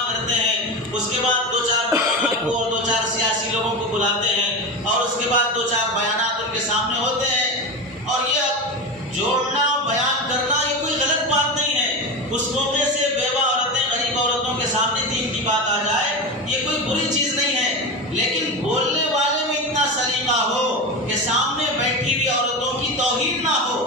کرتے ہیں، اس کے بعد 2-4 مولانا کو اور 2-4 سیاسی لوگوں کو بلاتے ہیں، اور اس کے بعد 2-4 بیانات ان کے سامنے ہوتے ہیں، اور یہ جوڑنا بیان کرنا یہ کوئی غلط بات نہیں ہے۔ اس موقع سے بیوہ عورتیں، غریب عورتوں کے سامنے دین کی بات آ جائے، یہ کوئی بری چیز نہیں ہے، لیکن بولنے والے میں اتنا سلیقہ ہو کہ سامنے بیٹھی ہوئی عورتوں کی توہین نہ ہو،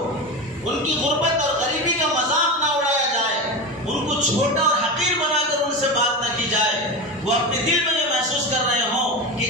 ان کی غربت اور غریبی کا مذاق نہ اڑایا جائے، ان کو چھوٹا اور حقیر بنا کر ان سے بات نہ کی جائے۔ وہ اپنے دل میں یہ محسوس کر رہے ہوں کہ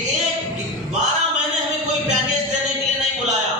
12 مہینے ہمیں کوئی پیکیج دینے کے لیے نہیں بلایا،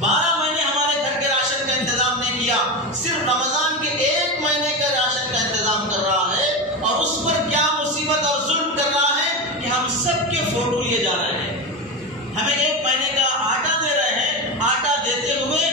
12 مہینے ہمارے گھر کے راشن کا انتظام نہیں کیا، صرف رمضان کے 1 مہینے کا راشن کا انتظام کر رہا ہے، اور اس پر کیا مصیبت اور ظلم کر رہا ہے کہ ہم سب کے فوٹو لیے جا رہے ہیں، ہمیں 1 مہینے کا آٹا دے رہے ہیں، آٹا دیتے ہوئے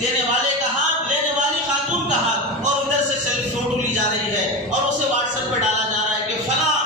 دینے والے کا ہاتھ، لینے والی خاتون کا ہاتھ، اور ادھر سے سیلفی فوٹو لی جا رہی ہے، اور اسے واٹس ایپ پہ ڈالا جا رہا ہے کہ فلاں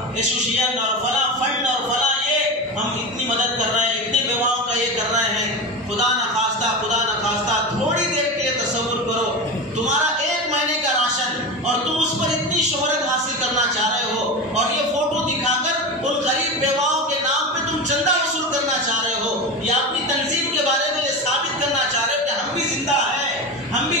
ایسوسیشن اور فلاں فنڈ اور فلاں یہ ہم اتنی مدد کر رہے ہیں، اتنے بیواؤں کا یہ کر رہے ہیں۔ خدا نخواستہ تھوڑی دیر کے لیے تصور کرو، تمہارا 1 مہینے کا راشن، اور تم اس پر اتنی شہرت حاصل کرنا چاہ رہے ہو، اور یہ فوٹو دکھا کر ان غریب بیواؤں کے نام پہ تم چندہ وصول کرنا چاہ رہے ہو، یا اپنی تنظیم کے بارے میں یہ ثابت کرنا چاہ رہے ہو کہ ہم بھی زندہ ہیں، ہم بھی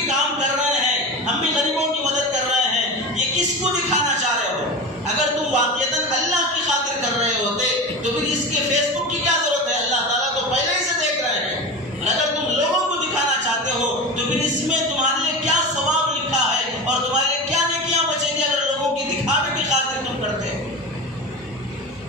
کام کر رہے ہیں، ہم بھی غریبوں کی مدد کر رہے ہیں، یہ کس کو دکھانا چاہ رہے ہو؟ اگر تم واقعتاً اللہ کی خاطر کر رہے ہوتے تو پھر اس کے فیس بک کی کیا ضرورت ہے؟ اللہ تعالیٰ تو پہلے ہی سے دیکھ رہے ہیں۔ اگر تم لوگوں کو دکھانا چاہتے ہو تو پھر اس میں تمہارے لیے کیا ثواب لکھا ہے، اور تمہارے لیے کیا نیکیاں بچیں گی اگر لوگوں کی دکھاوے کی خاطر تم کرتے ہو؟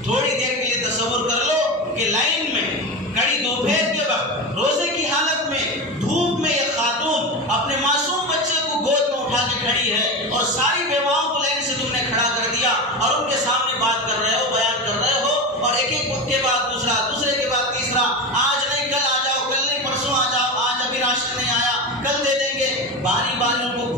تھوڑی دیر کے لیے تصور کر لو کہ لائن میں کڑی دوپہر کے وقت روزے کی حالت میں دھوپ میں یہ خاتون اپنے معصوم بچے کو گود میں اٹھا کے کھڑی ہے، اور ساری بیواؤں کو لائن سے تم نے کھڑا کر دیا، اور ان کے سامنے بات کر رہے ہو، بیان کر رہے ہو، اور ایک کے بعد دوسرا، دوسرے کے بعد تیسرا، آج نہیں کل آ جاؤ، کل نہیں پرسوں آ جاؤ، آج ابھی راشن نہیں آیا، کل دے دیں گے، باری باری ان کو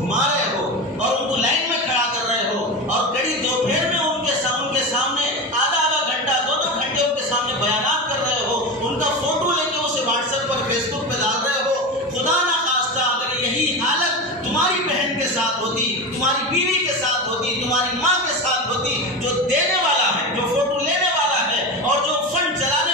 گھما رہے ہو اور ان کو لائن میں کھڑا کر رہے ہو، اور کڑی دوپہر میں ان کے سامنے آدھا گھنٹہ 2 گھنٹے ان کے سامنے بیانات کر رہے ہو، ان کا فوٹو لے کے اسے واٹس ایپ پر فیس بک پہ ڈال رہے ہو۔ خدا نہ خواستہ اگر یہی حالت تمہاری بہن کے ساتھ ہوتی، تمہاری بیوی کے ساتھ ہوتی، تمہاری ماں کے ساتھ ہوتی، جو دینے والا ہے، جو فوٹو لینے والا ہے اور جو فنڈ چلانے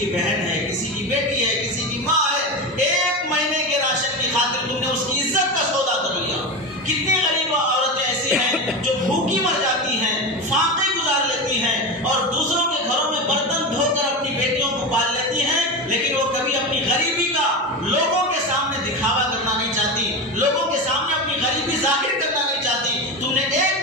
کی بہن ہے, کسی کی بیٹی ہے, کسی کی ماں ہے, 1 مہینے کے راشن کی خاطر تم نے اس کی عزت کا سودا کر لیا. کتنی غریب عورتیں ایسی ہیں جو بھوکی مر جاتی ہیں, فاقے گزار لیتی ہیں اور دوسروں کے گھروں میں برتن دھو کر اپنی بیٹیوں کو پال لیتی ہیں, لیکن وہ کبھی اپنی غریبی کا لوگوں کے سامنے دکھاوا کرنا نہیں چاہتی, لوگوں کے سامنے اپنی غریبی ظاہر کرنا نہیں چاہتی. تم نے 1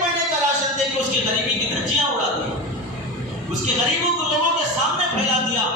مہینے کا راشن دے کے اس کی غریبی کی دھجیاں اڑا دی, اس کی غریبوں کو لوگوں کے سامنے پھیلا دیا.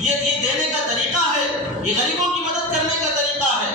یہ دینے کا طریقہ ہے, یہ غریبوں کی مدد کرنے کا طریقہ ہے.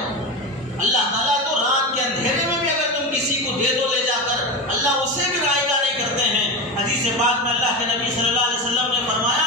اللہ تعالیٰ تو رات کے اندھیرے میں بھی اگر تم کسی کو دے دو لے جا کر, اللہ اسے بھی رائگاں نہیں کرتے ہیں. حدیث پاک میں اللہ کے نبی صلی اللہ علیہ وسلم نے فرمایا,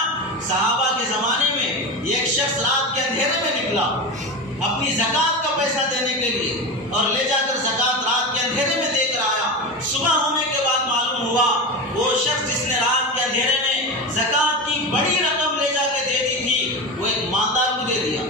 صحابہ کے زمانے میں ایک شخص رات کے اندھیرے میں نکلا اپنی زکوٰۃ کا پیسہ دینے کے لیے اور لے جا کر زکوٰۃ رات کے اندھیرے میں دے کر آیا. صبح ہونے کے بعد معلوم ہوا وہ شخص جس نے رات کے اندھیرے میں زکوٰۃ کی بڑی رقم لے جا کے دے دی تھی, وہ ایک مالدار کو دے دیا.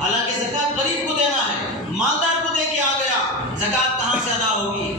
حالانکہ زکوٰۃ غریب کو دینا ہے, مالدار کو دے کے آ گیا, زکوٰۃ کہاں سے ادا ہوگی؟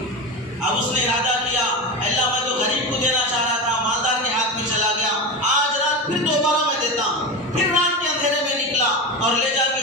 اب اس نے ارادہ کیا, اللہ میں تو غریب کو دینا چاہ رہا تھا, مالدار کے ہاتھ میں چلا گیا, آج رات پھر دوبارہ میں دیتا ہوں. پھر رات کے اندھیرے میں نکلا اور لے جا کے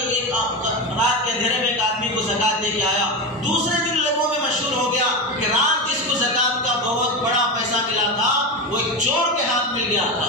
رات کے اندھیرے میں ایک آدمی کو زکوٰۃ دے کے آیا. دوسرے دن لوگوں میں مشہور ہو گیا کہ رات جس کو زکوٰۃ کا بہت بڑا پیسہ ملا تھا وہ ایک چور کے ہاتھ مل گیا تھا.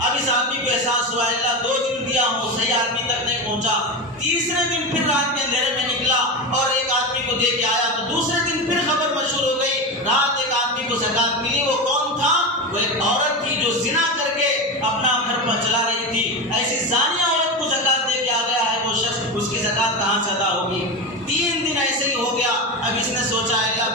اب اس آدمی کو احساس ہوا, اللہ 2 دن دیا ہوں, صحیح آدمی تک نہیں پہنچا. تیسرے دن پھر رات کے اندھیرے میں نکلا اور ایک آدمی کو دے کے آیا, تو دوسرے دن پھر خبر مشہور ہو گئی, رات ایک آدمی کو زکوٰۃ ملی. وہ کون تھا؟ وہ ایک عورت تھی جو زنا کر کے اپنا گھر پر چلا رہی تھی. ایسی زانیہ عورت کو زکوٰۃ دے کے آ گیا ہے وہ شخص, اس کی زکوٰۃ کہاں سے ادا ہوگی؟ 3 دن ایسے ہی ہو گیا. اب اس نے سوچا, اللہ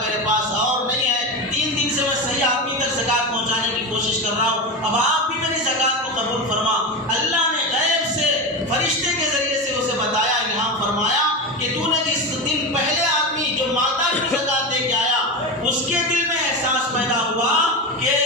میرے پاس اور نہیں ہے, 3 دن سے میں صحیح آدمی تک زکوٰۃ پہنچانے کی کوشش کر رہا ہوں, اب آپ بھی میری زکوٰۃ کو قبول فرما. اللہ نے غیب سے فرشتے کے ذریعے سے اسے بتایا, الہام فرمایا کہ تو نے جس دن پہلے آدمی جو مالدار کو زکوٰۃ دے کے آیا اس کے دل میں احساس پیدا ہوا کہ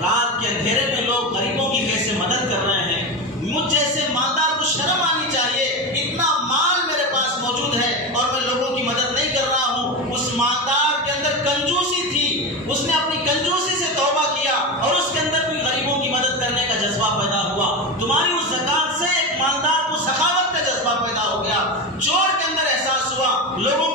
رات کے اندھیرے میں لوگ غریبوں کی کیسے مدد کر رہے ہیں, مجھ جیسے مالدار کو شرم آنی چاہیے, اتنا مال میرے پاس موجود ہے اور میں لوگوں کی مدد نہیں کر رہا ہوں. اس مالدار کے اندر کنجوسی تھی, اس نے اپنی کنجوسی سے توبہ کیا اور اس کے اندر بھی غریبوں کی مدد کرنے کا جذبہ پیدا ہوا. تمہاری اس زکوٰۃ سے ایک مالدار کو سخاوت کا جذبہ پیدا ہو گیا. چور کے اندر احساس ہوا, لوگوں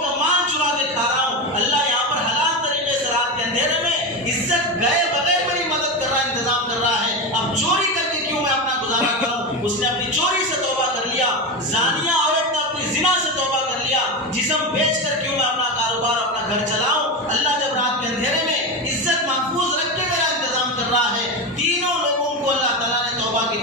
کا مال چرا کے کھا رہا ہوں, اللہ یہاں پر حلال طریقے سے رات کے اندھیرے میں عزت گئے بغیر میری مدد کر رہا ہے, انتظام کر رہا ہے, اب چوری کر کے کیوں میں اپنا گزارا کروں. اس نے اپنی چوری سے توبہ کر لیا. زانیہ عورت نے اپنی زنا سے توبہ کر لیا, جسم بیچ کر کیوں میں اپنا کاروبار اپنا گھر چلاؤں. اللہ جب رات کے اندھیرے میں عزت محفوظ رکھ کے میرا انتظام کر رہا ہے, تینوں لوگوں کو اللہ تعالیٰ نے توبہ کی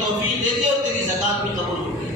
توفیق دے دی اور تیری زکوٰۃ بھی قبول ہو گئی.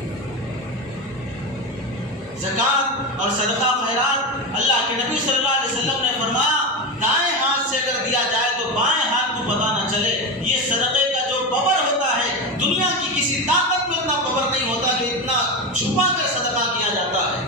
زکوٰۃ اور صدقہ خیرات, اللہ کے نبی صلی اللہ علیہ وسلم نے فرمایا, دائیں ہاتھ سے اگر دیا جائے تو بائیں ہاتھ کو پتہ نہ چلے. یہ صدقے کا جو پاور ہوتا ہے, دنیا کی کسی طاقت میں اتنا پاور نہیں ہوتا کہ اتنا چھپا کر صدقہ کیا جاتا ہے.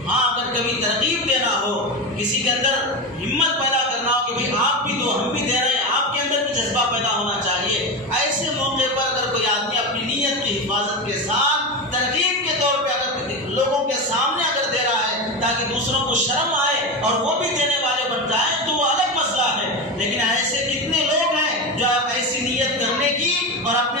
ہاں, اگر کبھی ترغیب دینا ہو, کسی کے اندر ہمت پیدا کرنا ہو کہ بھئی آپ بھی دو, ہم بھی دے رہے ہیں, آپ کے اندر بھی جذبہ پیدا ہونا چاہیے. ایسے موقع پر اگر کوئی آدمی اپنی نیت کی حفاظت کے ساتھ ترغیب کے طور پہ اگر لوگوں کے سامنے اگر دے رہا ہے تاکہ دوسروں کو شرم آئے اور وہ بھی دینے والے بن جائیں, تو وہ الگ مسئلہ ہے. لیکن ایسے کتنے لوگ ہیں جو ایسی نیت کرنے کی اور اپنے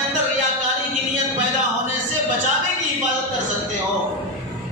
اندر ریاکاری کی نیت پیدا ہونے سے بچانے کی حفاظت کر سکتے ہو.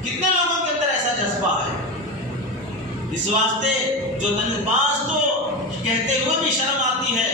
کتنے لوگوں کے اندر ایسا جذبہ ہے. اس واسطے جو بعض تو کہتے ہوئے بھی شرم آتی ہے,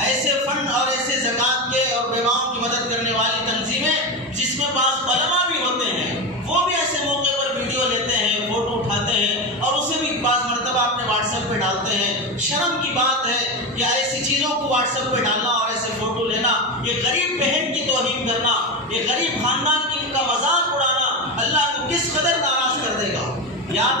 ایسے فنڈ اور ایسے زکوٰۃ کے اور بیواؤں کی مدد کرنے والی تنظیمیں جس میں بعض علماء بھی ہوتے ہیں, وہ بھی ایسے موقع پر ویڈیو لیتے ہیں, فوٹو اٹھاتے ہیں اور اسے بھی بعض مرتبہ اپنے واٹس ایپ پہ ڈالتے ہیں. شرم کی بات ہے کہ ایسی چیزوں کو واٹس ایپ پہ ڈالنا اور ایسے فوٹو لینا, یہ غریب بہن کی توہین کرنا, یہ غریب خاندان کی کا مذاق اڑانا اللہ کو کس قدر ناراض کر دے گا. یاد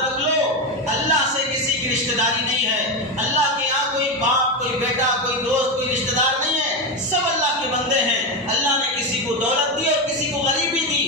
رکھ لو, اللہ سے کسی کی رشتہ داری نہیں ہے. اللہ کے یہاں کوئی باپ, کوئی بیٹا, کوئی دوست, کوئی رشتہ دار نہیں ہے. سب اللہ کے بندے ہیں. اللہ نے کسی کو دولت دی اور کسی کو غریبی دی,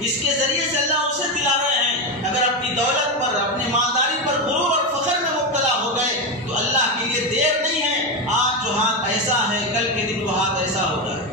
اس کے ذریعے سے اللہ اسے دلا رہے ہیں. اگر اپنی دولت پر, اپنی مالداری پر غرور اور فخر میں مبتلا ہو گئے تو اللہ کے لیے دیر نہیں ہے. آج جو ہاتھ ایسا ہے, کل کے دن وہ ہاتھ ایسا ہوتا ہے.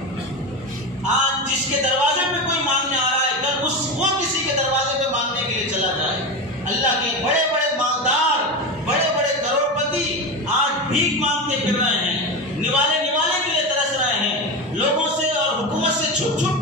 آج جس کے دروازے پہ کوئی مانگنے آ رہا ہے, کل وہ کسی کے دروازے پہ مانگنے کے لیے چلا جائے. اللہ کے بڑے بڑے مالدار, بڑے بڑے کروڑ پتی آج بھیک مانگتے پھر رہے ہیں, نوالے کے لیے ترس رہے ہیں, لوگوں سے اور حکومت سے چھپ چھپ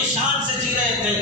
بڑی شان سے جی رہے تھے.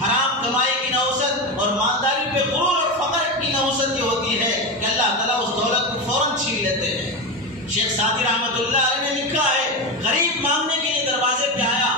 حرام کمائی کی نحوست اور مالداری پہ غرور اور فخر کی نحوست یہ ہوتی ہے کہ اللہ تعالیٰ اس دولت کو فوراً چھین لیتے ہیں. شیخ سعدی رحمۃ اللہ علیہ نے لکھا ہے غریب مانگنے کے لیے دروازے پہ آیا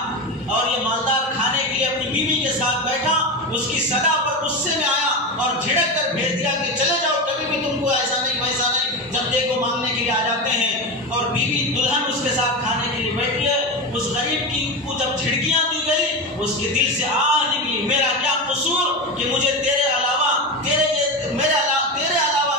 اور یہ مالدار کھانے کے لیے اپنی بیوی کے ساتھ بیٹھا, اس کی صدا پر غصے میں آیا اور جھڑک کر بھیج دیا کہ چلے جاؤ, کبھی بھی تم کو ایسا نہیں ویسا نہیں. جب دیکھو مانگنے کے لیے آ جاتے ہیں اور بیوی دلہن اس کے ساتھ کھانے کے لیے بیٹھی ہے, اس غریب کی کو جب جھڑکیاں دی گئی اس کے دل سے آہ نکلی, میرا کیا قصور کہ مجھے تیرے علاوہ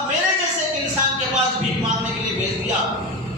میرے جیسے انسان کے پاس بھیک مانگنے کے لیے بھیج دیا.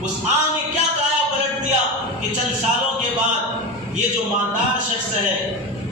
اس آہ نے کیا کایا پلٹ دیا کہ چند سالوں کے بعد یہ جو مالدار شخص ہے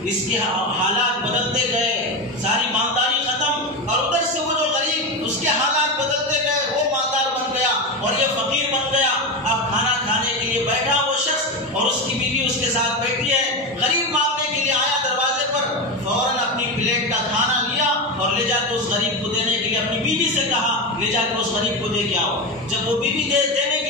اس کے حالات بدلتے گئے, ساری مالداری ختم, اور ادھر سے وہ جو غریب اس کے حالات بدلتے گئے, وہ مالدار بن گیا اور یہ فقیر بن گیا. اب کھانا کھانے کے لیے بیٹھا وہ شخص اور اس کی بیوی اس کے ساتھ بیٹھی ہے, غریب مانگنے کے لیے آیا دروازے پر, فوراً اپنی پلیٹ کا کھانا لیا اور لے جا کے اس غریب کو دینے کے لیے اپنی بیوی سے کہا لے جا کے اس غریب کو دے کے آؤ. جب وہ بیوی دینے کے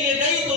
لیے گئی تو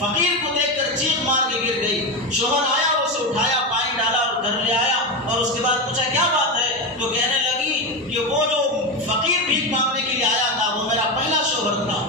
فقیر کو دیکھ کر چیخ مار کے گر گئی. شوہر آیا اور اسے اٹھایا, پانی ڈالا اور گھر لے آیا اور اس کے بعد پوچھا کیا بات ہے, تو کہنے لگی کہ وہ جو فقیر بھیک مانگنے کے لیے آیا تھا وہ میرا پہلا شوہر تھا.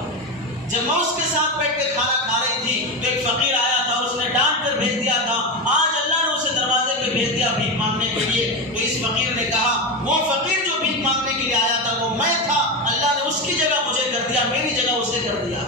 جب میں اس کے ساتھ بیٹھ کے کھانا کھا رہی تھی تو ایک فقیر آیا تھا, اس نے ڈانٹ کر بھیج دیا تھا, آج اللہ نے اسے دروازے پہ بھیج دیا بھیک مانگنے کے لیے. تو اس فقیر نے کہا وہ فقیر جو بھیک مانگنے کے لیے آیا تھا وہ میں تھا, اللہ نے اس کی جگہ مجھے کر دیا, میری جگہ اسے کر دیا.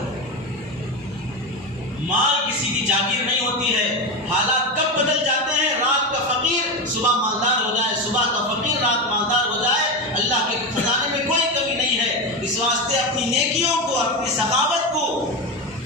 مال کسی کی جاگیر نہیں ہوتی ہے, حالات کب بدل جاتے ہیں, رات کا فقیر صبح مالدار ہو جائے, صبح کا فقیر رات مالدار ہو جائے. اللہ کے خزانے میں کوئی کمی نہیں ہے. اس واسطے اپنی نیکیوں کو, اپنی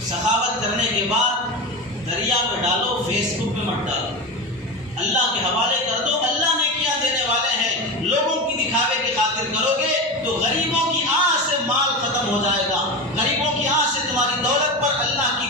سخاوت کرنے کے بعد دریا میں ڈالو, فیس بک میں مت ڈالو, اللہ کے حوالے کر دو. اللہ نیکیاں دینے والے ہیں. لوگوں کی دکھاوے کی خاطر کرو گے تو غریبوں کی آنکھ سے مال ختم ہو جائے گا, غریبوں کی آنکھ سے تمہاری دولت پر اللہ کی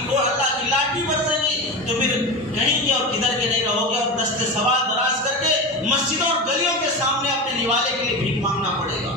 لاٹھی برسے گی, تو پھر کہیں گے اور کدھر کے نہیں رہو گے, اور دستے سوال دراز کر کے مسجدوں اور گلیوں کے سامنے اپنے نوالے کے لیے بھیک مانگنا پڑے گا.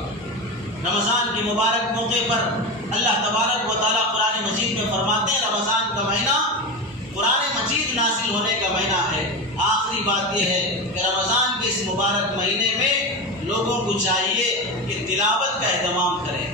رمضان کے مبارک موقع پر اللہ تبارک و تعالیٰ قرآن مجید میں فرماتے ہیں رمضان کا مہینہ قرآن مجید نازل ہونے کا مہینہ ہے. آخری بات یہ ہے کہ رمضان کے اس مبارک مہینے میں لوگوں کو چاہیے کہ تلاوت کا اہتمام کریں,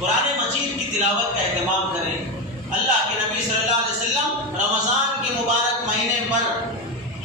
قرآن مجید کی تلاوت کا اہتمام کریں. اللہ کے نبی صلی اللہ علیہ وسلم رمضان کے مبارک مہینے پر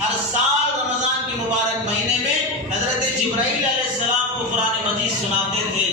ہر سال رمضان کے مبارک مہینے میں حضرت جبرائیل علیہ السلام کو قرآن مجید سناتے تھے,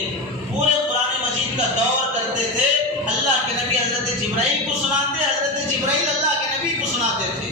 پورے قرآن مجید کا دور کرتے تھے. اللہ کے نبی حضرت جبرائیل کو سناتے, حضرت جبرائیل اللہ کے نبی کو سناتے تھے.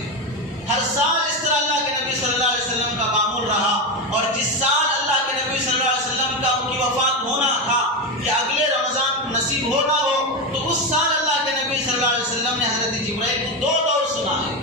ہر سال اس طرح اللہ کے نبی صلی اللہ علیہ وسلم کا معمول رہا, اور جس سال اللہ کے نبی صلی اللہ علیہ وسلم کا ان کی وفات ہونا تھا کہ اگلے رمضان نصیب ہو نہ ہو, تو اس سال اللہ کے نبی صلی اللہ علیہ وسلم نے حضرت جبرائیل کو 2 دور سنائے,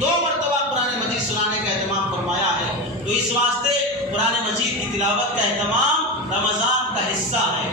2 مرتبہ قرآن مجید سنانے کا اہتمام فرمایا ہے. تو اس واسطے قرآن مجید کی تلاوت کا اہتمام رمضان کا حصہ ہے.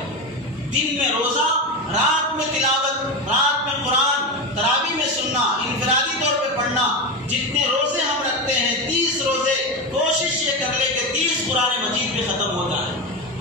دن میں روزہ, رات میں تلاوت, رات میں قرآن, تراویح میں سننا, انفرادی طور پہ پڑھنا. جتنے روزے ہم رکھتے ہیں 30 روزے, کوشش یہ کر لے کہ 30 قرآن مجید بھی ختم ہو جائے,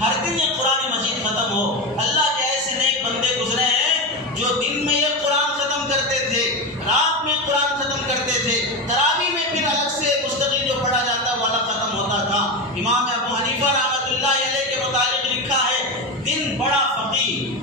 ہر دن یہ قرآن مجید ختم ہو. اللہ کے ایسے نیک بندے گزرے ہیں جو دن میں یہ قرآن ختم کرتے تھے, رات میں قرآن ختم کرتے تھے, تراویح میں پھر الگ سے مستقل جو پڑھا جاتا وہ الگ ختم ہوتا تھا. امام ابو حنیفہ رحمۃ اللہ علیہ کے متعلق لکھا ہے دن بڑا فقیر,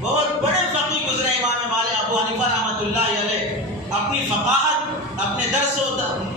بہت بڑے فقیر گزرے امام ابو حنیفہ رحمۃ اللہ علیہ. اپنی فقاہت, اپنے درس و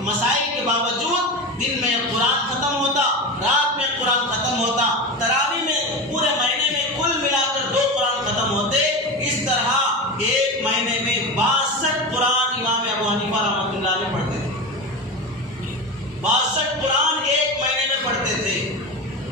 مسائل کے باوجود دن میں قرآن ختم ہوتا, رات میں قرآن ختم ہوتا, تراویح میں پورے مہینے میں کل ملا کر 2 قرآن ختم ہوتے. اس طرح ایک مہینے میں 62 قرآن امام ابو حنیفہ رحمۃ اللہ علیہ پڑھتے تھے. 62 قرآن ایک مہینے میں پڑھتے تھے.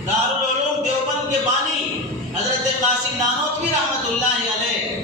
دارالعلوم دیوبند کے بانی حضرت قاسم نانوتوی رحمۃ اللہ علیہ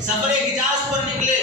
سفر حجاز پر نکلے,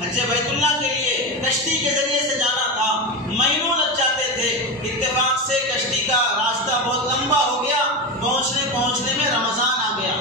حج بیت اللہ کے لیے کشتی کے ذریعے سے جانا تھا, مہینوں لگ جاتے تھے. اتفاق سے کشتی کا راستہ بہت لمبا ہو گیا, پہنچنے میں رمضان آ گیا,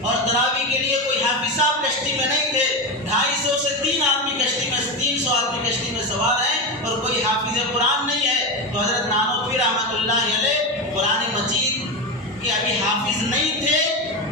اور تراویح کے لیے کوئی حافظ صاحب کشتی میں نہیں تھے. 250 سے 300 آدمی کشتی میں, 300 آدمی کشتی میں سوار ہیں, اور کوئی حافظ قرآن نہیں ہے. تو حضرت نانوتوی رحمۃ اللہ علیہ قرآن مجید کے ابھی حافظ نہیں تھے,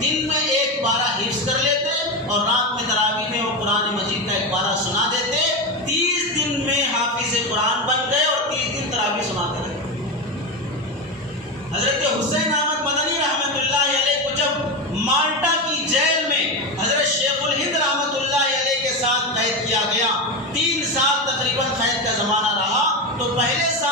دن میں 1 پارہ حفظ کر لیتے اور رات میں تراویح میں وہ قرآن مجید کا 1 پارہ سنا دیتے. 30 دن میں حافظ قرآن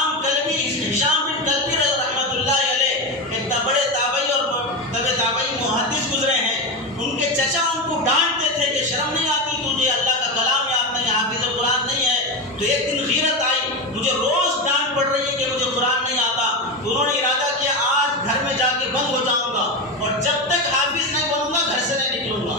ہشام بن کلبی رحمۃ اللہ علیہ ایک بڑے تابعی اور تابعی محدث گزرے ہیں. ان کے چچا ان کو ڈانٹتے تھے کہ شرم نہیں آتی تجھے اللہ کا کلام یاد نہیں, حافظ قرآن نہیں ہے. تو ایک دن غیرت آئی, مجھے روز ڈانٹ پڑ رہی ہے کہ مجھے قرآن نہیں آتا. تو انہوں نے ارادہ کیا آج گھر میں جا کے بند ہو جاؤں گا اور جب تک حافظ نہیں بنوں گا گھر سے نہیں نکلوں گا.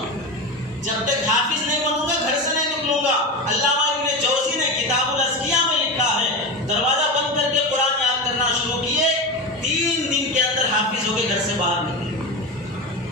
جب تک حافظ نہیں بنوں گا گھر سے نہیں نکلوں گا. علامہ ابن جوزی نے کتاب الازکیہ میں لکھا ہے, دروازہ بند کر کے قرآن یاد کرنا شروع کیے, 3 دن کے اندر حافظ ہو کے گھر سے باہر نکلے.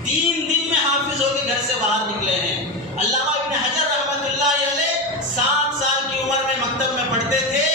3 دن میں حافظ ہو کے گھر سے باہر نکلے ہیں. علامہ ابن حجر رحمۃ اللہ علیہ 7 سال کی عمر میں مکتب میں پڑھتے تھے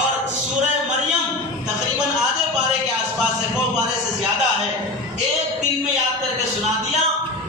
اور سورہ مریم تقریباً آدھے پارے کے آس پاس سے 2 پارے سے زیادہ ہے, ایک دن میں یاد کر کے سنا دیا.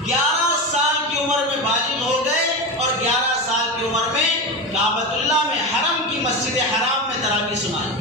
11 سال کی عمر میں بالغ ہو گئے اور 11 سال کی عمر میں کعبۃ اللہ میں حرم کی مسجد حرام میں تراویح سنائی.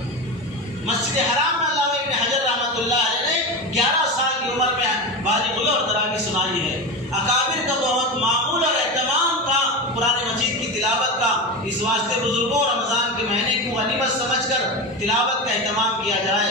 مسجد حرام میں علامہ ابن حجر رحمۃ اللہ علیہ نے 11 سال کی عمر میں بالغ ہوئے اور تراویح سنائی ہے. اکابر کا بہت معمول اور اہتمام تھا قرآن مجید کی تلاوت کا. اس واسطے بزرگوں رمضان کے مہینے کو غنیمت سمجھ کر تلاوت کا اہتمام کیا جائے.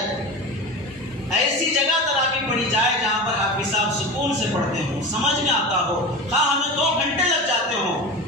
ایسی جگہ تراویح پڑھی جائے جہاں پر حافظ صاحب سکون سے پڑھتے ہوں, سمجھ میں آتا ہو, ہاں ہمیں 2 گھنٹے لگ جاتے ہوں.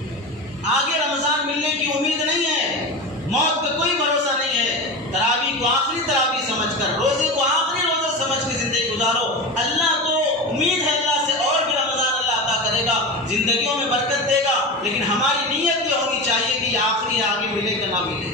آگے رمضان ملنے کی امید نہیں ہے, موت کا کوئی بھروسہ نہیں ہے. تراویح کو آخری تراویح سمجھ کر, روزے کو آخری روزہ سمجھ کے زندگی گزارو. اللہ تو امید ہے اللہ سے اور بھی رمضان اللہ عطا کرے گا, زندگیوں میں برکت دے گا, لیکن ہماری نیت یہ ہونی چاہیے کہ یہ آخری آگے ملے کہ نہ ملے.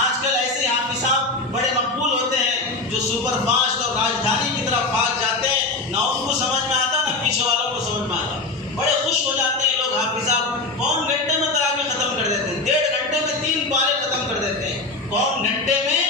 آج کل ایسے حافظ صاحب بڑے مقبول ہوتے ہیں جو سپر فاسٹ اور راجدھانی کی طرف بھاگ جاتے ہیں, نہ ان کو سمجھ میں آتا نہ پیچھے والوں کو سمجھ میں آتا. بڑے خوش ہو جاتے ہیں لوگ, حافظ صاحب 1 گھنٹے میں تراویح ختم کر دیتے ہیں, 1.5 گھنٹے میں 3 پارے ختم کر دیتے ہیں, 1 گھنٹے میں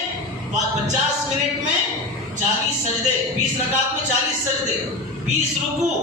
50 منٹ میں 40 سجدے, 20 رکعت میں 40 سجدے, 20 رکوع,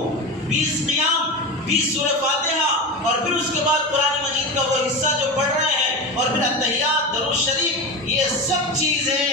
20 قیام, 20 سورہ فاتحہ, اور پھر اس کے بعد قرآن مجید کا وہ حصہ جو پڑھ رہے ہیں, اور پھر التحیات, درود شریف, یہ سب چیزیں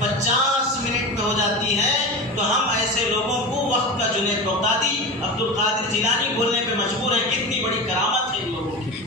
50 منٹ میں ہو جاتی ہیں. تو ہم ایسے لوگوں کو وقت کا جنید بغدادی, عبد القادر جیلانی بولنے پہ مجبور ہیں. کتنی بڑی کرامت ہے ان لوگوں کی,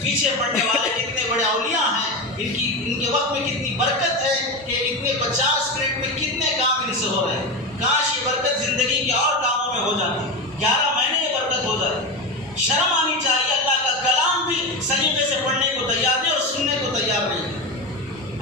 پیچھے پڑھنے والے کتنے بڑے اولیاء ہیں, ان کے وقت میں کتنی برکت ہے کہ اتنے 50 منٹ میں کتنے کام ان سے ہو رہے ہیں. کاش یہ برکت زندگی کے اور کاموں میں ہو جاتی, 11 مہینے یہ برکت ہو جاتی. شرم آنی چاہیے, اللہ کا کلام بھی سلیقے سے پڑھنے کو تیار نہیں اور سننے کو تیار نہیں.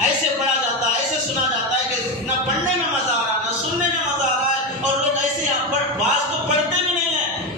ایسے پڑھا جاتا ہے, ایسے سنا جاتا ہے کہ نہ پڑھنے میں مزہ آ رہا نہ سننے میں مزہ آ رہا ہے, اور لوگ ایسے بعض تو پڑھتے بھی نہیں ہیں,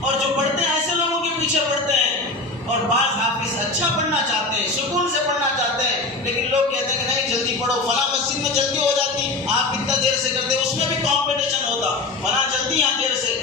اور جو پڑھتے ہیں ایسے لوگوں کے پیچھے پڑھتے ہیں. اور بعض حافظ اچھا پڑھنا چاہتے ہیں, سکون سے پڑھنا چاہتے ہیں, لیکن لوگ کہتے ہیں کہ نہیں جلدی پڑھو, فلاں مسجد میں جلدی ہو جاتی, آپ کتنا دیر سے کرتے, اس میں بھی کمپٹیشن ہوتا, فلاں جلدی یہاں دیر سے.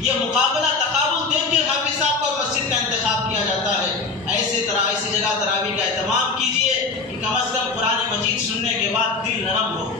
یہ مقابلہ تقابل دیکھ کے حافظ صاحب کو مسجد کا انتخاب کیا جاتا ہے. ایسی جگہ تراویح کا اہتمام کیجیے کہ کم از کم قرآن مجید سننے کے بعد دل نرم ہو,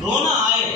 رونا آئے.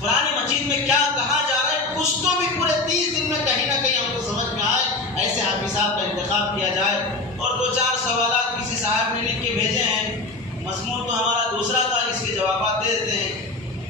قرآن مجید میں کیا کہا جا رہا ہے کچھ تو بھی پورے 30 دن میں کہیں نہ کہیں ہم کو سمجھ میں آئے. ایسے حافظ صاحب کا انتخاب کیا جائے. اور 2-4 سوالات کسی صاحب نے لکھ کے بھیجے ہیں, مضمون تو ہمارا دوسرا تھا, اس کے جوابات دے دیتے ہیں.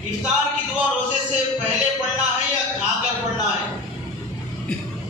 افطار کی دعا روزے سے پہلے پڑھنا ہے یا کھا کر پڑھنا ہے؟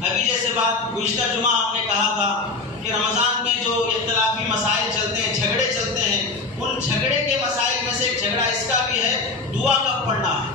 ابھی جیسے بات گزشتہ جمعہ ہم نے کہا تھا کہ رمضان میں جو اختلافی مسائل چلتے ہیں, جھگڑے چلتے ہیں, ان جھگڑے کے مسائل میں سے ایک جھگڑا اس کا بھی ہے دعا کب پڑھنا ہے.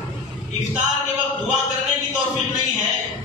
افطار کے وقت دعا کرنے کی توفیق نہیں ہے,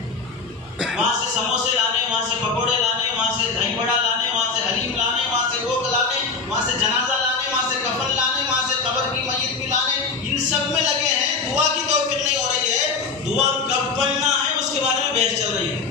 وہاں سے سموسے لانے, وہاں سے پکوڑے لانے, وہاں سے دہی بڑا لانے, وہاں سے حلیم لانے, وہاں سے گوشت لانے, وہاں سے جنازہ لانے, وہاں سے کفن لانے, وہاں سے قبر کی میت بھی لانے, ان سب میں لگے ہیں, دعا کی توفیق نہیں ہو رہی ہے. دعا کب پڑھنا ہے اس کے بارے میں بحث چل رہی ہے,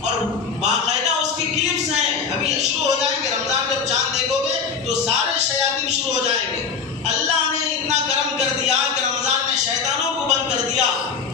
اور باقاعدہ اس کی کلپس ہیں. ابھی شروع ہو جائیں گے, رمضان جب چاند دیکھو گے تو سارے شیاطین شروع ہو جائیں گے. اللہ نے اتنا کرم کر دیا کہ رمضان میں شیطانوں کو بند کر دیا,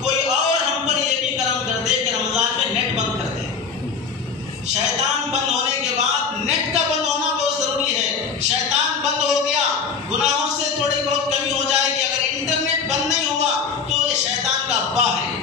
کوئی اور ہم پر یہ بھی کرم کر دے کہ رمضان میں نیٹ بند کر دے. شیطان بند ہونے کے بعد نیٹ کا بند ہونا بہت ضروری ہے. شیطان بند ہو گیا, گناہوں سے تھوڑی بہت کمی ہو جائے گی. اگر انٹرنیٹ بند نہیں ہوا تو یہ شیطان کا ابا ہے,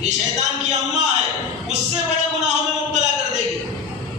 یہ شیطان کی اماں ہے, اس سے بڑے گناہوں میں مبتلا کر دے گی.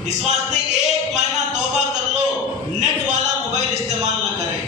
اس واسطے 1 مہینہ توبہ کر لو, نیٹ والا موبائل استعمال نہ کریں,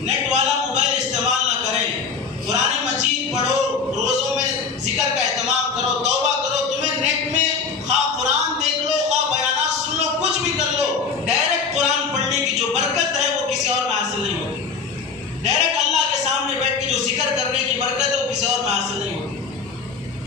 نیٹ والا موبائل استعمال نہ کریں. قرآن مجید پڑھو, روزوں میں ذکر کا اہتمام کرو, توبہ کرو. تمہیں نیٹ میں خواہ قرآن دیکھ لو, خواہ بیانات سن لو, کچھ بھی کر لو, ڈائریکٹ قرآن پڑھنے کی جو برکت ہے وہ کسی اور میں حاصل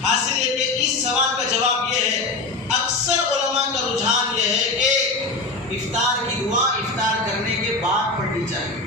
حاصل ہے کہ اس سوال کا جواب یہ ہے، اکثر علماء کا رجحان یہ ہے کہ افطار کی دعا افطار کرنے کے بعد پڑھنی چاہیے.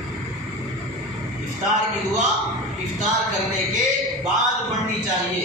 افطار کی دعا افطار کرنے کے بعد پڑھنی چاہیے.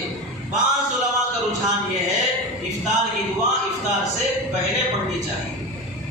بعض علماء کا رجحان یہ ہے افطار کی دعا افطار سے پہلے پڑھنی چاہیے.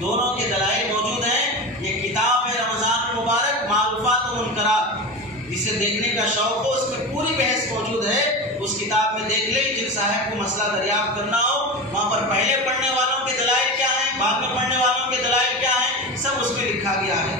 دونوں کے دلائل موجود ہیں. یہ کتاب ہے رمضان المبارک معروفات و منکرات، جسے دیکھنے کا شوق ہو اس میں پوری بحث موجود ہے. اس کتاب میں دیکھ لیں. جن صاحب کو مسئلہ دریافت کرنا ہو وہاں پر پہلے پڑھنے والوں کے دلائل کیا ہیں، بعد میں پڑھنے والوں کے دلائل کیا ہیں، سب اس میں لکھا گیا ہے.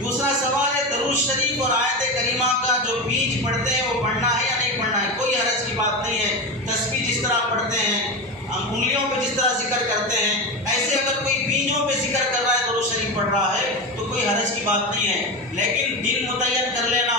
دوسرا سوال ہے درود شریف اور آیت کریمہ کا جو بیج پڑھتے ہیں وہ پڑھنا ہے یا نہیں پڑھنا ہے. کوئی حرج کی بات نہیں ہے. تسبیح جس طرح پڑھتے ہیں، انگلیوں پہ جس طرح ذکر کرتے ہیں، ایسے اگر کوئی بیجوں پہ ذکر کر رہا ہے، درود شریف پڑھ رہا ہے تو کوئی حرج کی بات نہیں ہے. لیکن دن متعین کر لینا،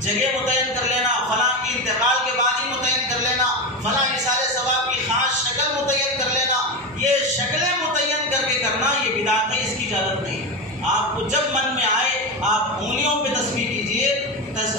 جگہ متعین کر لینا، فلاں کی انتقال کے بعد ہی متعین کر لینا، فلاں اِیصال ثواب کی خاص شکل متعین کر لینا، یہ شکلیں متعین کر کے کرنا یہ بدعت ہے. اس کی اجازت نہیں. آپ کو جب من میں آئے آپ انگلیوں پہ تسبیح کیجئے،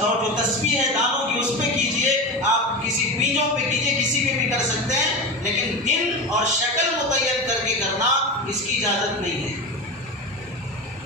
اور جو تسبیح ہے دانوں کی اس پہ کیجئے. آپ کسی بیجوں پہ کیجئے، کسی پہ بھی کر سکتے ہیں، لیکن دن اور شکل متعین کر کے کرنا اس کی اجازت نہیں ہے.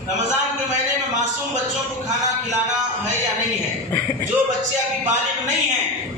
رمضان کے مہینے میں معصوم بچوں کو کھانا کھلانا ہے یا نہیں ہے؟ جو بچے ابھی بالغ نہیں ہیں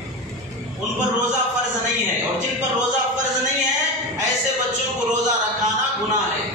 ان پر روزہ فرض نہیں ہے، اور جن پر روزہ فرض نہیں ہے ایسے بچوں کو روزہ رکھانا گناہ ہے.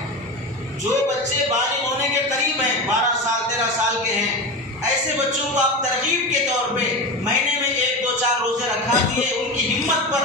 جو بچے بالغ ہونے کے قریب ہیں، 12 سال 13 سال کے ہیں، ایسے بچوں کو آپ ترغیب کے طور پہ مہینے میں 1 2 4 روزے رکھا دیے ان کی ہمت پر،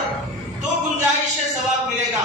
تو گنجائش ہے، ثواب ملے گا.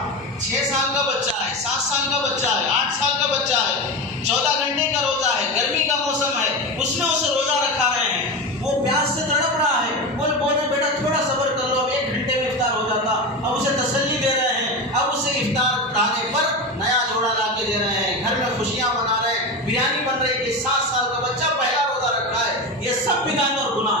6 سال کا بچہ ہے، 7 سال کا بچہ ہے، 8 سال کا بچہ ہے، 14 گھنٹے کا روزہ ہے، گرمی کا موسم ہے، اس میں اسے روزہ رکھا رہے ہیں، وہ پیاس سے تڑپ رہا ہے، بول رہے بیٹا تھوڑا صبر کر لو، اب 1 گھنٹے میں افطار ہو جاتا. اب اسے تسلی دے رہے ہیں، اب اسے افطار کھانے پر نیا جوڑا لا کے دے رہے ہیں، گھر میں خوشیاں منا رہے ہیں، بریانی بن رہی ہے کہ 7 سال کا بچہ پہلا روزہ رکھا ہے. یہ سب بدعت اور گناہ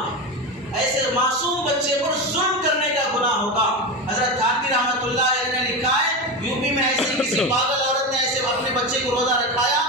ہے. ایسے معصوم بچے پر ظلم کرنے کا گناہ ہوگا. حضرت تھانوی رحمۃ اللہ علیہ نے لکھا ہے یوپی میں ایسے کسی پاگل عورت نے ایسے اپنے بچے کو روزہ رکھایا،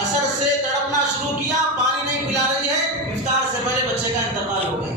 اثر سے تڑپنا شروع کیا، پانی نہیں پلا رہی ہے، افطار سے پہلے بچے کا انتقال ہو گیا.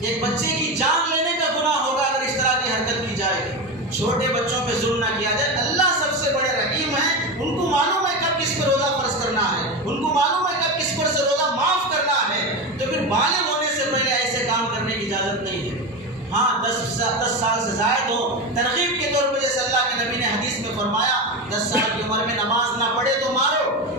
ایک بچے کی جان لینے کا گناہ ہوگا اگر اس طرح کی حرکت کی جائے. چھوٹے بچوں پہ ظلم نہ کیا جائے. اللہ سب سے بڑے رحیم ہیں، ان کو معلوم ہے کب کس پہ روزہ فرض کرنا ہے، ان کو معلوم ہے کب کس پر سے روزہ معاف کرنا ہے. تو پھر بالغ ہونے سے پہلے ایسے کام کرنے کی اجازت نہیں ہے. ہاں 10 سال سے زائد ہو، ترغیب کے طور پہ جیسے اللہ کے نبی نے حدیث میں فرمایا 10 سال کی عمر میں نماز نہ پڑھے تو مارو،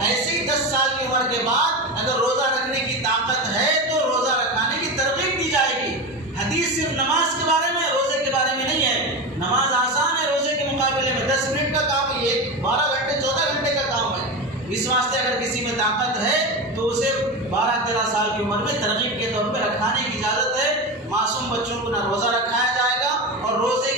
ایسے ہی 10 سال کی عمر کے بعد اگر روزہ رکھنے کی طاقت ہے تو روزہ رکھانے کی ترغیب دی جائے گی. حدیث صرف نماز کے بارے میں، روزے کے بارے میں نہیں ہے. نماز آسان ہے روزے کے مقابلے میں، 10 منٹ کا کام ہے، یہ 12 گھنٹے 14 گھنٹے کا کام ہے. اس واسطے اگر کسی میں طاقت ہے تو اسے 12-13 سال کی عمر میں ترغیب کے طور پہ رکھانے کی اجازت ہے. معصوم بچوں کو نہ روزہ رکھایا جائے گا، اور روزے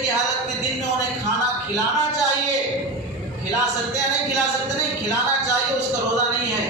کی حالت میں دن میں انہیں کھانا کھلانا چاہیے. کھلا سکتے ہیں نہیں کھلا سکتے نہیں، کھلانا چاہیے، اس کا روزہ نہیں ہے.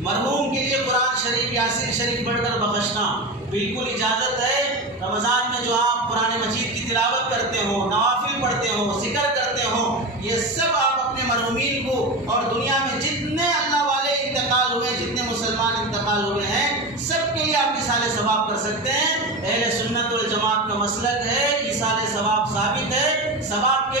مرحوم کے لیے قرآن شریف یاسین شریف پڑھ کر بخشنا بالکل اجازت ہے. رمضان میں جو آپ قرآن مجید کی تلاوت کرتے ہو، نوافل پڑھتے ہو، ذکر کرتے ہو، یہ سب آپ اپنے مرحومین کو، اور دنیا میں جتنے اللہ والے انتقال ہوئے، جتنے مسلمان انتقال ہوئے ہیں، سب کے لیے آپ ایصال ثواب کر سکتے ہیں. اہل سنت والجماعت کا مسلک ہے، ایصال ثواب ثابت ہے. ثواب کے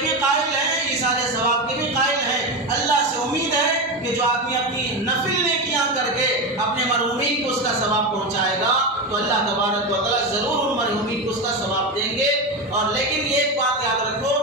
بھی قائل ہیں، ایصال ثواب کے بھی قائل ہیں. اللہ سے امید ہے کہ جو آدمی اپنی نفل نیکیاں کر کے اپنے مرحومین کو اس کا ثواب پہنچائے گا تو اللہ تبارک و تعالیٰ ضرور ان مرحومین کو اس کا ثواب دیں گے. اور لیکن یہ ایک بات یاد رکھو،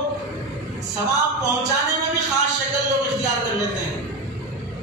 ثواب پہنچانے میں بھی خاص شکل لوگ اختیار کر لیتے ہیں.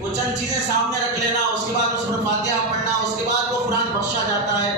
وہ چند چیزیں سامنے رکھ لینا، اس کے بعد اس پر فاتحہ پڑھنا، اس کے بعد وہ قرآن بخشا جاتا ہے.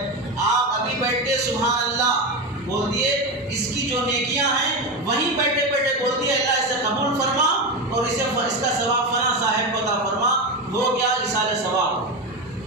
آپ ابھی بیٹھ کے سبحان اللہ بول دیے، اس کی جو نیکیاں ہیں وہیں بیٹھے بیٹھے بول دیے اللہ اسے قبول فرما اور اس کا ثواب فلاں صاحب کو عطا فرما. ہو گیا ایصال ثواب.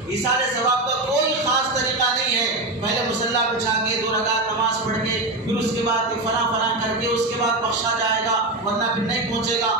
ایصال ثواب کا کوئی خاص طریقہ نہیں ہے. پہلے مصلی بچھا کے 2 رکعت نماز پڑھ کے پھر اس کے بعد فلاں کر کے اس کے بعد بخشا جائے گا، ورنہ پھر نہیں پہنچے گا.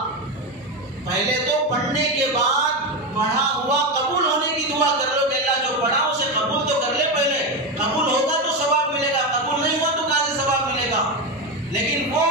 پہلے تو پڑھنے کے بعد پڑھا ہوا قبول ہونے کی دعا کر لو کہ اللہ جو پڑھا اسے قبول تو کر لے. پہلے قبول ہوگا تو ثواب ملے گا، قبول نہیں ہوا تو کہاں سے ثواب ملے گا. لیکن وہ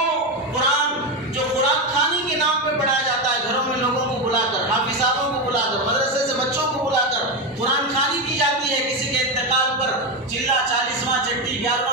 قرآن جو قرآن خوانی کے نام پہ پڑھایا جاتا ہے، گھروں میں لوگوں کو بلا کر، حافظوں کو بلا کر، مدرسے سے بچوں کو بلا کر قرآن خوانی کی جاتی ہے. کسی کے انتقال پر چلہ 40واں چٹی 11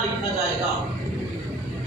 گناہ لکھا جائے گا،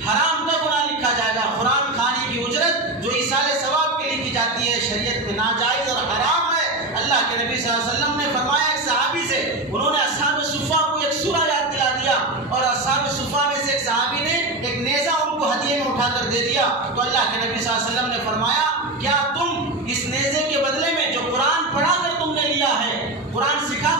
حرام کا گناہ لکھا جائے گا۔ قرآن کھانے کی اجرت جو ایصال ثواب کے لکھی جاتی ہے شریعت میں ناجائز اور حرام ہے۔ اللہ کے نبی صلی اللہ علیہ وسلم نے فرمایا ایک صحابی سے، انہوں نے اصحاب صفہ کو ایک سورہ یاد دلا دیا اور اصحاب صفہ میں سے ایک صحابی نے ایک نیزہ ان کو ہدیے میں اٹھا کر دے دیا، تو اللہ کے نبی صلی اللہ علیہ وسلم نے فرمایا کیا تم اس نیزے کے بدلے میں جو قرآن پڑھا کر تم نے لیا ہے، قرآن سکھا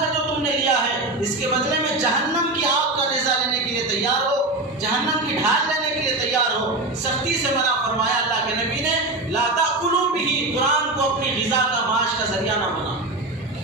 کر جو تم نے لیا ہے، اس کے بدلے میں جہنم کی آگ کا نیزہ لینے کے لیے تیار ہو، جہنم کی ڈھال لینے کے لیے تیار ہو؟ سختی سے منع فرمایا اللہ کے نبی نے، لا تأکلوا بہ، قرآن کو اپنی غذا کا معاش کا ذریعہ نہ بناؤ،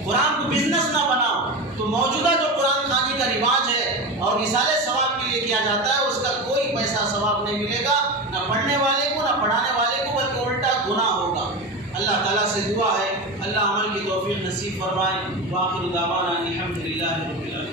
قرآن کو بزنس نہ بناؤ۔ تو موجودہ جو قرآن خوانی کا رواج ہے اور اصالہ ثواب کے لیے کیا جاتا ہے، اس کا کوئی پیسہ ثواب نہیں ملے گا، نہ پڑھنے والے کو نہ پڑھانے والے کو، بلکہ الٹا گناہ ہوگا۔ اللہ تعالیٰ سے دعا ہے اللہ عمل کی توفیق نصیب فرمائے۔ وآخر دعوانا الحمد للہ رب العالمین۔